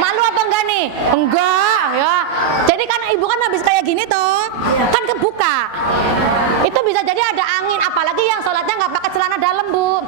Malu apa enggak nih? Enggak ya. Jadi kan ibu kan habis kayak gini toh, kan kebuka. Itu bisa jadi ada angin, apalagi yang sholatnya nggak pakai celana dalam Bu.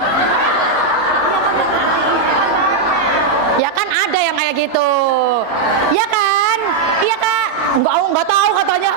Ya kan ada yang kayak gitu, ya kan? Iya Kak? Enggak tahu katanya.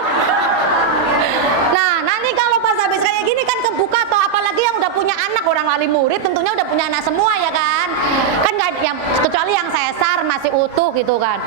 Nah nanti kalau pas habis kayak gini kan kebuka toh, apalagi yang udah punya anak, orang wali murid tentunya udah punya anak semua ya kan? Kan nggak yang kecuali yang sesar masih utuh gitu kan.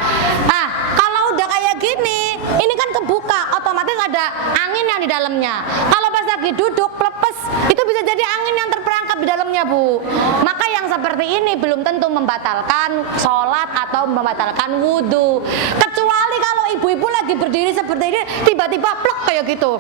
Nah kalau udah kayak gini, ini kan kebuka, otomatis ada angin yang di dalamnya. Kalau pas lagi duduk plepes, itu bisa jadi angin yang terperangkap di dalamnya, Bu. Maka yang seperti ini belum tentu membatalkan sholat atau membatalkan wudhu. Kecuali kalau ibu-ibu lagi berdiri seperti ini, tiba-tiba plek kayak gitu.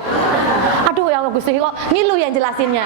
Aduh ya Allah Gusti, kok ngilu yang jelasinnya.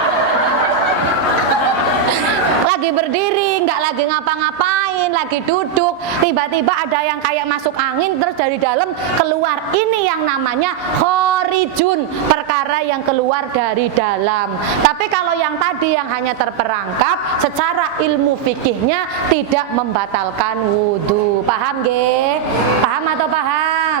Lagi berdiri, nggak lagi ngapa-ngapain, lagi duduk, tiba-tiba ada yang kayak masuk angin, terus dari dalam keluar. Ini yang namanya khorijun, perkara yang keluar dari dalam. Tapi kalau yang tadi yang hanya terperangkap, secara ilmu fikihnya tidak membatalkan wudhu. Paham nggih? Paham atau paham?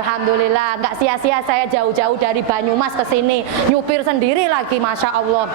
Alhamdulillah, nggak sia-sia saya jauh-jauh dari Banyumas ke sini, nyupir sendiri lagi, Masya Allah.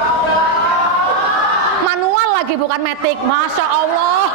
Manual lagi, bukan metik, Masya Allah.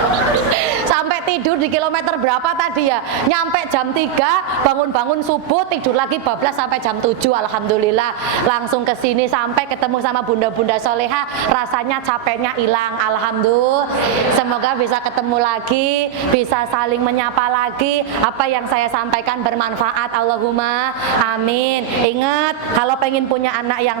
Sampai tidur di kilometer berapa tadi ya? Nyampe jam 3, bangun-bangun subuh, tidur lagi bablas sampai jam 7. Alhamdulillah, langsung ke sini sampai ketemu sama bunda-bunda soleha, rasanya capeknya hilang. Alhamdulillah. Semoga bisa ketemu lagi, bisa saling menyapa lagi. Apa yang saya sampaikan bermanfaat, Allahumma amin. Ingat, kalau pengen punya anak yang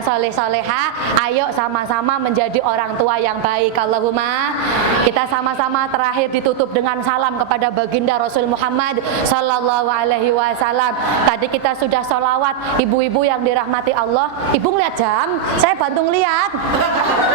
soleh-soleha, ayo sama-sama menjadi orang tua yang baik. Allahumma. Kita sama-sama terakhir ditutup dengan salam kepada baginda Rasul Muhammad Sallallahu Alaihi Wasallam. Tadi kita sudah sholawat. Ibu-ibu yang dirahmati Allah, ibu ngeliat jam, saya bantu ngeliat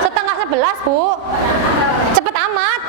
10:30, Bu. Cepet amat.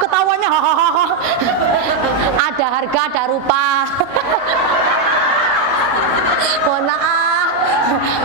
Ketawanya hahaha. Ada harga, ada rupa. Mohon maaf.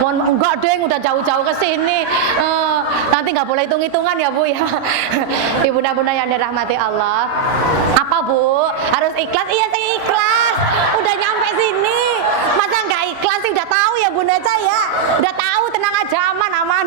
Enggak deng, udah jauh-jauh ke sini. Nanti nggak boleh hitung-hitungan ya, Bu ya. Ibu-bunda yang dirahmati Allah. Apa, Bu? Harus ikhlas? Iya, saya ikhlas. Udah nyampe sini. Masa nggak ikhlas sih? Udah tahu ya, Bunda saya. Udah tahu, tenang aja, aman.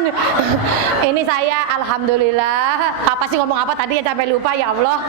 Ini saya alhamdulillah. Apa sih ngomong apa tadi ya, sampai lupa ya Allah.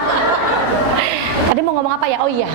Tadi mau ngomong apa ya? Oh iya.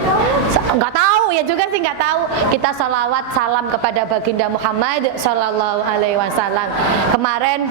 Nggak tahu ya juga sih, nggak tahu. Kita salawat salam kepada baginda Muhammad Sallallahu Alaihi Wasallam. Kemarin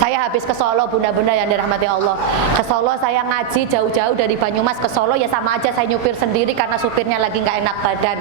saya habis ke Solo, bunda-bunda yang dirahmati Allah. Ke Solo saya ngaji jauh-jauh dari Banyumas ke Solo, ya sama aja saya nyupir sendiri karena supirnya lagi nggak enak badan.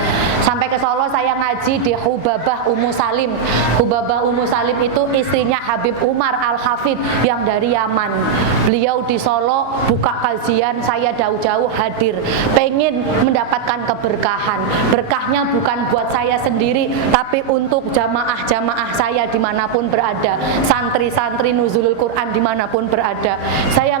Sampai ke Solo saya ngaji di Hubabah Ummu Salim. Hubabah Ummu Salim itu istrinya Habib Umar Al-Hafidh yang dari Yaman. Beliau di Solo buka kajian, saya jauh-jauh hadir. Pengen mendapatkan keberkahan. Berkahnya bukan buat saya sendiri, tapi untuk jamaah-jamaah saya dimanapun berada, santri-santri nuzulul Quran dimanapun berada. Saya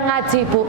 ngaji, Bu,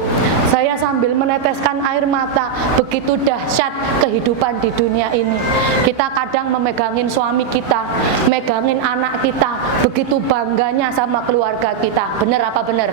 saya sambil meneteskan air mata. Begitu dahsyat kehidupan di dunia ini. Kita kadang memegangin suami kita, megangin anak kita, begitu bangganya sama keluarga kita. Bener apa bener?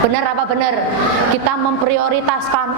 Bener apa bener? Kita memprioritaskan,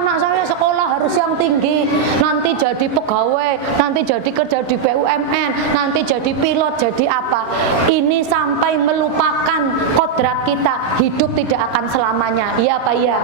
anak saya sekolah harus yang tinggi, nanti jadi pegawai, nanti jadi kerja di BUMN, nanti jadi pilot, jadi apa. Ini sampai melupakan kodrat kita, hidup tidak akan selamanya. Iya apa iya?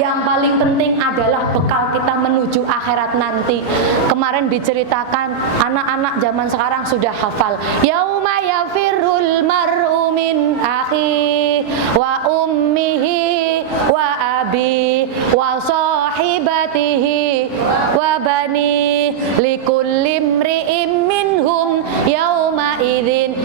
Yang paling penting adalah bekal kita menuju akhirat nanti. Kemarin diceritakan anak-anak zaman sekarang sudah hafal. Yauma yafirrul mar'u min akhi wa ummihi wa abi wa sahibatihi wa bani likulli imri'im minhum yauma idzin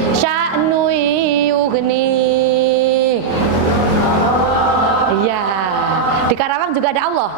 sya'nu yughni. Iya, di Karawang juga ada Allah.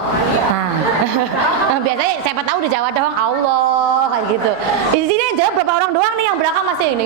Nah, biasanya siapa tahu di Jawa doang Allah kayak gitu. Di sini aja berapa orang doang nih, yang belakang masih ini.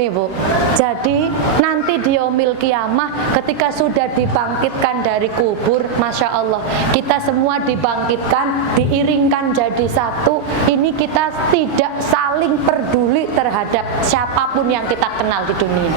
Nih, Bu. Jadi nanti di yaumil kiamah ketika sudah dibangkitkan dari kubur, Masya Allah, kita semua dibangkitkan, diiringkan jadi satu. Ini kita tidak saling peduli terhadap siapapun yang kita kenal di dunia.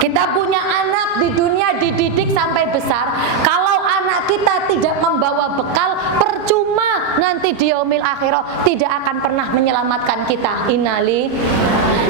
Kita punya anak di dunia, dididik sampai besar. Kalau anak kita tidak membawa bekal, percuma nanti di yaumil akhirah tidak akan pernah menyelamatkan kita. Innali.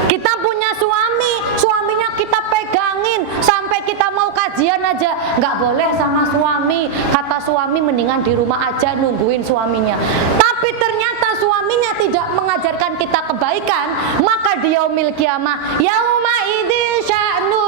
Kita punya suami, suaminya kita pegangin sampai kita mau kajian aja nggak boleh sama suami. Kata suami mendingan di rumah aja nungguin suaminya. Tapi ternyata suaminya tidak mengajarkan kita kebaikan, maka di yaumil kiamah yauma idzin sya'nu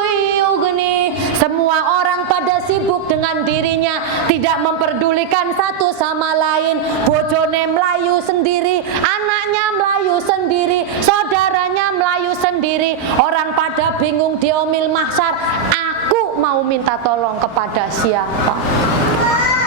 yughni, semua orang pada sibuk dengan dirinya, tidak memperdulikan satu sama lain. Bojone melayu sendiri, anaknya melayu sendiri, saudaranya melayu sendiri. Orang pada bingung di yaumil mahsyar, aku mau minta tolong kepada siapa?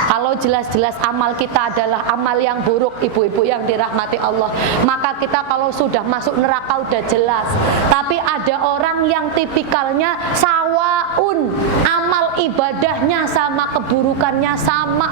Kalau jelas-jelas amal kita adalah amal yang buruk, ibu-ibu yang dirahmati Allah, maka kita kalau sudah masuk neraka udah jelas. Tapi ada orang yang tipikalnya sawaun, amal ibadahnya sama, keburukannya sama.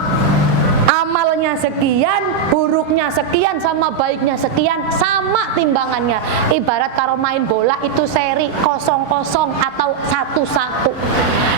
Amalnya sekian, buruknya sekian, sama baiknya sekian, sama timbangannya. Ibarat kalau main bola itu seri 0-0 atau 1-1.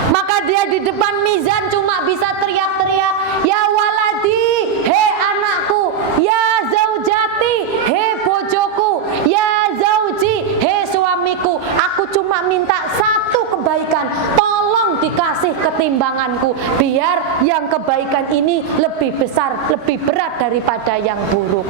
Maka dia di depan mizan cuma bisa teriak-teriak, ya waladi, hei anakku, ya zaujati, hei bojoku, ya zauji, hei suamiku. Aku cuma minta satu kebaikan, tolong dikasih ketimbanganku, biar yang kebaikan ini lebih besar, lebih berat daripada yang buruk.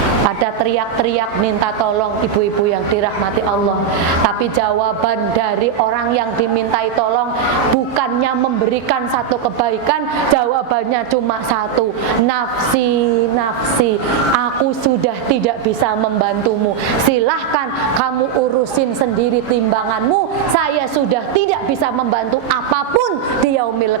Ada teriak-teriak minta tolong, ibu-ibu yang dirahmati Allah. Tapi jawaban dari orang yang dimintai tolong bukannya memberikan satu kebaikan, jawabannya cuma satu, nafsi, nafsi, aku sudah tidak bisa membantumu, silahkan kamu urusin sendiri timbanganmu, saya sudah tidak bisa membantu apapun di yaumil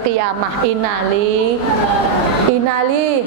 qiyamah. Inali,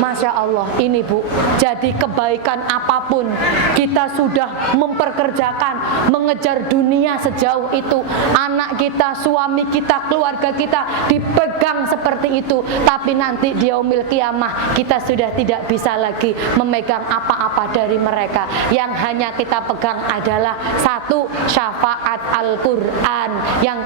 Masya Allah. Ini Bu, jadi kebaikan apapun kita sudah memperkerjakan, mengejar dunia sejauh itu, anak kita, suami kita, keluarga kita dipegang seperti itu, tapi nanti di yaumil qiyamah kita sudah tidak bisa lagi memegang apa-apa dari mereka. Yang hanya kita pegang adalah satu, syafaat Al-Quran, yang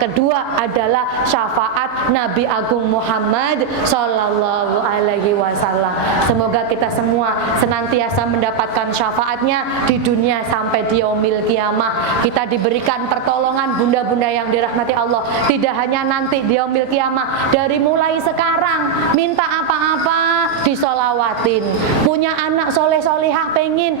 kedua adalah syafaat Nabi Agung Muhammad Sallallahu Alaihi Wasallam. Semoga kita semua senantiasa mendapatkan syafaatnya di dunia sampai di yaumil qiyamah. Kita diberikan pertolongan, bunda-bunda yang dirahmati Allah, tidak hanya nanti di yaumil qiyamah, dari mulai sekarang minta apa-apa disolawatin. Punya anak soleh-solihah pengen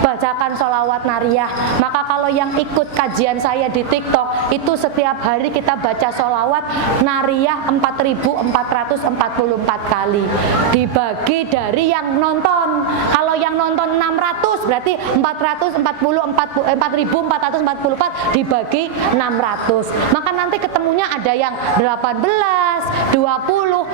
bacakan solawat nariyah, maka kalau yang ikut kajian saya di TikTok itu setiap hari kita baca solawat nariyah 4.444 kali, dibagi dari yang nonton. Kalau yang nonton 600 berarti 4.444 dibagi 600, maka nanti ketemunya ada yang 18, 20.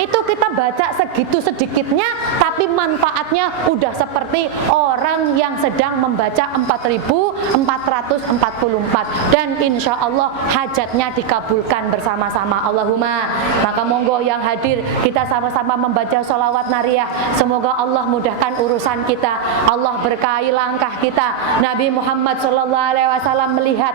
Itu kita baca segitu sedikitnya, tapi manfaatnya udah seperti orang yang sedang membaca 4.444, dan insya Allah hajatnya dikabulkan bersama-sama. Allahumma. Maka monggo yang hadir, kita sama-sama membaca sholawat nariyah. Semoga Allah mudahkan urusan kita, Allah berkahi langkah kita. Nabi Muhammad SAW melihat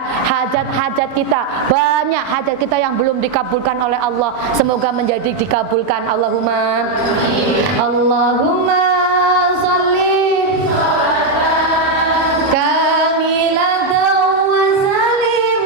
hajat-hajat kita, banyak hajat kita yang belum dikabulkan oleh Allah, semoga menjadi dikabulkan. Allahumma. Allahumma salli kamilatan wa salim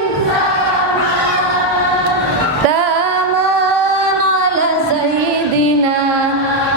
taman ala sayyidina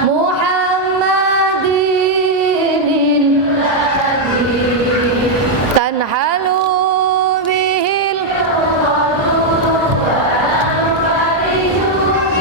Muhammadin tanhalu bihil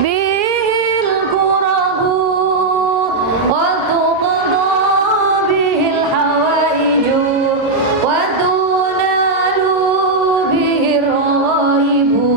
bihil kurabu wa tuqda bihil hawaiju wa tunalu bihir ghaibu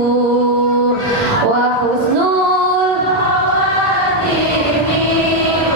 wa husnul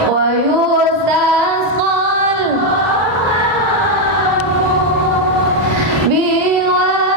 wa yustasqal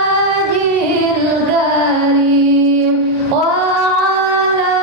biwajhil karim wa ala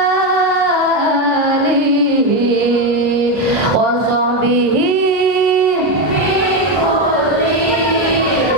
alihi wa sahbihi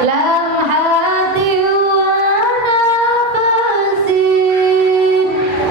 lamhati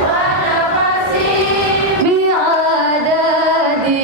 wa nafasin bi'adadi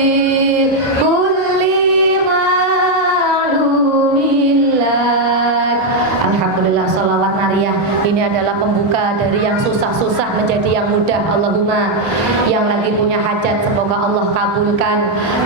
kulli ma'lumin lak. Alhamdulillah, sholawat nariyah ini adalah pembuka dari yang susah-susah menjadi yang mudah. Allahumma. Yang lagi punya hajat semoga Allah kabulkan,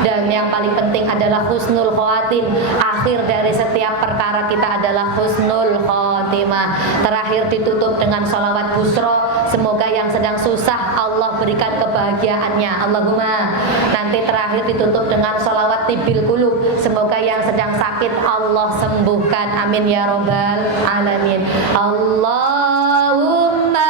dan yang paling penting adalah husnul khawatim. Akhir dari setiap perkara kita adalah husnul khatimah. Terakhir ditutup dengan sholawat busro, Semoga yang sedang susah Allah berikan kebahagiaannya. Allahumma. Nanti terakhir ditutup dengan sholawat tibil qulub. Semoga yang sedang sakit Allah sembuhkan. Amin ya robbal alamin. Allahumma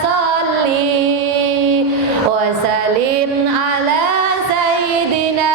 sholli wa sallim ala sayyidina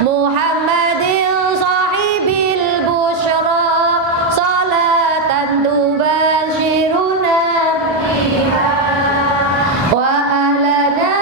Muhammadin sahibil busyra salatan tubashiruna wa ahlana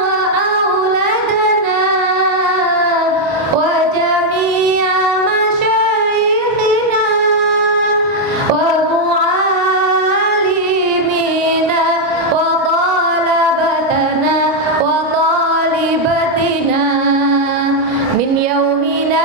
wa auladana wa jami'a masyayikhina wa mu'alimina wa talabatana wa talibatina min yaumina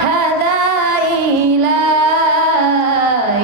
hadza ila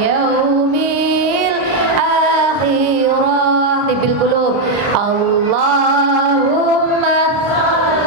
yaumil akhirah. Tibil qulub. Allahumma,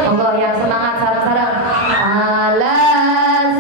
Allah yang semangat sarang-sarang, ala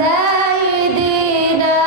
sayyidina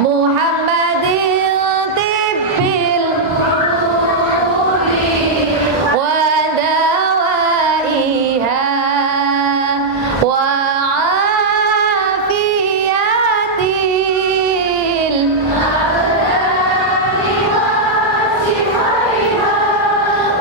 Muhammadin tibbil wa dawaiha wa afiyatil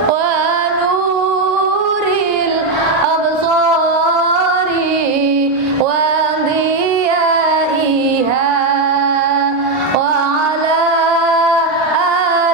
wa nuril absari wa diyaiha wa ala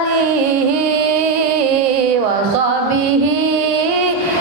alihi wa sahbihi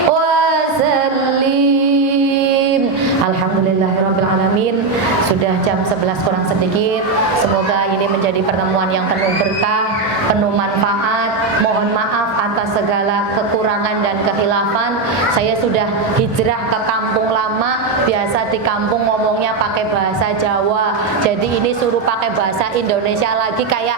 wa sallim. Alhamdulillahirabbil alamin. Sudah jam 11 kurang sedikit. Semoga ini menjadi pertemuan yang penuh berkah, penuh manfaat. Mohon maaf atas segala kekurangan dan kehilafan. Saya sudah hijrah ke kampung lama. Biasa di kampung ngomongnya pakai bahasa Jawa. Jadi ini suruh pakai bahasa Indonesia lagi kayak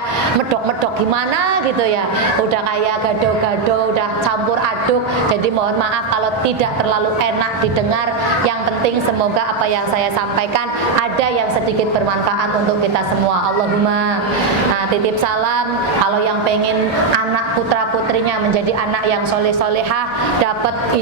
medok-medok gimana gitu ya. Udah kayak gado-gado, udah campur aduk. Jadi mohon maaf kalau tidak terlalu enak didengar. Yang penting semoga apa yang saya sampaikan ada yang sedikit bermanfaat untuk kita semua. Allahumma. Nah, titip salam kalau yang pengen anak putra putrinya menjadi anak yang soleh solehah, dapat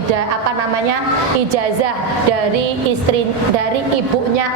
ijazah dari ibunya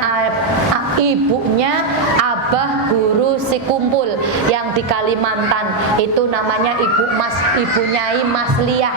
Abah Guru Sikumpul yang di Kalimantan. Itu namanya Ibu Nyai Masliah.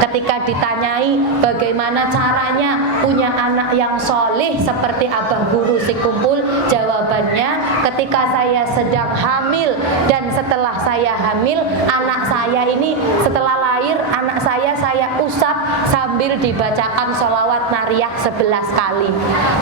Ketika ditanyai bagaimana caranya punya anak yang soleh seperti Abah Guru Sikumpul, jawabannya, ketika saya sedang hamil dan setelah saya hamil, anak saya ini setelah lahir, anak saya usap sambil dibacakan sholawat nariyah 11 kali.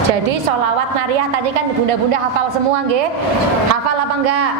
Jadi sholawat nariyah tadi kan bunda-bunda hafal semua nggih? Hafal apa enggak?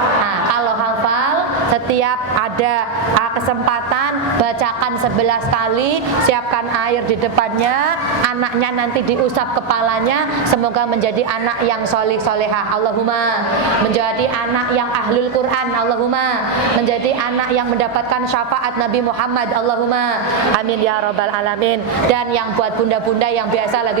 Nah, kalau hafal setiap ada kesempatan bacakan 11 kali, siapkan air di depannya, anaknya nanti diusap kepalanya, semoga menjadi anak yang solih solehah. Allahumma. Menjadi anak yang ahlul Quran. Allahumma. Menjadi anak yang mendapatkan syafaat Nabi Muhammad. Allahumma. Amin ya rabbal alamin. Dan yang buat bunda-bunda yang biasa lagi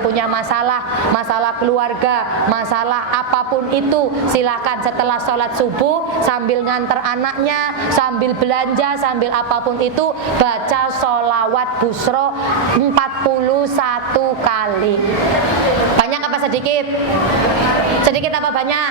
punya masalah keluarga, masalah apapun itu, silakan setelah sholat subuh sambil nganter anaknya, sambil belanja, sambil apapun itu, baca sholawat busro 41 kali. Banyak apa sedikit? Sedikit apa banyak?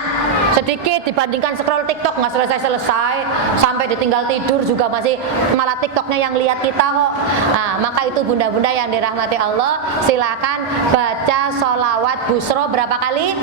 Sedikit dibandingkan scroll TikTok nggak selesai-selesai, sampai ditinggal tidur juga masih malah TikToknya yang lihat kita kok. Nah, maka itu bunda-bunda yang dirahmati Allah, silakan baca sholawat busro berapa kali?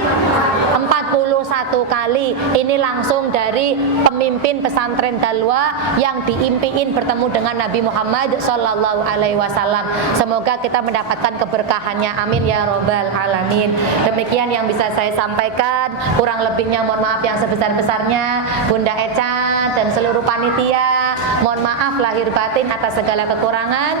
41 kali. Ini langsung dari pemimpin pesantren Dalwa yang diimpiin bertemu dengan Nabi Muhammad Sallallahu Alaihi Wasallam. Semoga kita mendapatkan keberkahannya. Amin ya robbal alamin. Demikian yang bisa saya sampaikan. Kurang lebihnya mohon maaf yang sebesar-besarnya. Bunda Eca dan seluruh panitia, mohon maaf lahir batin atas segala kekurangan.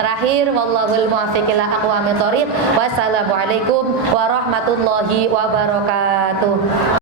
Terakhir, wallahul muwaffiq ila aqwamit thoriq. Wassalamualaikum warahmatullahi wabarakatuh.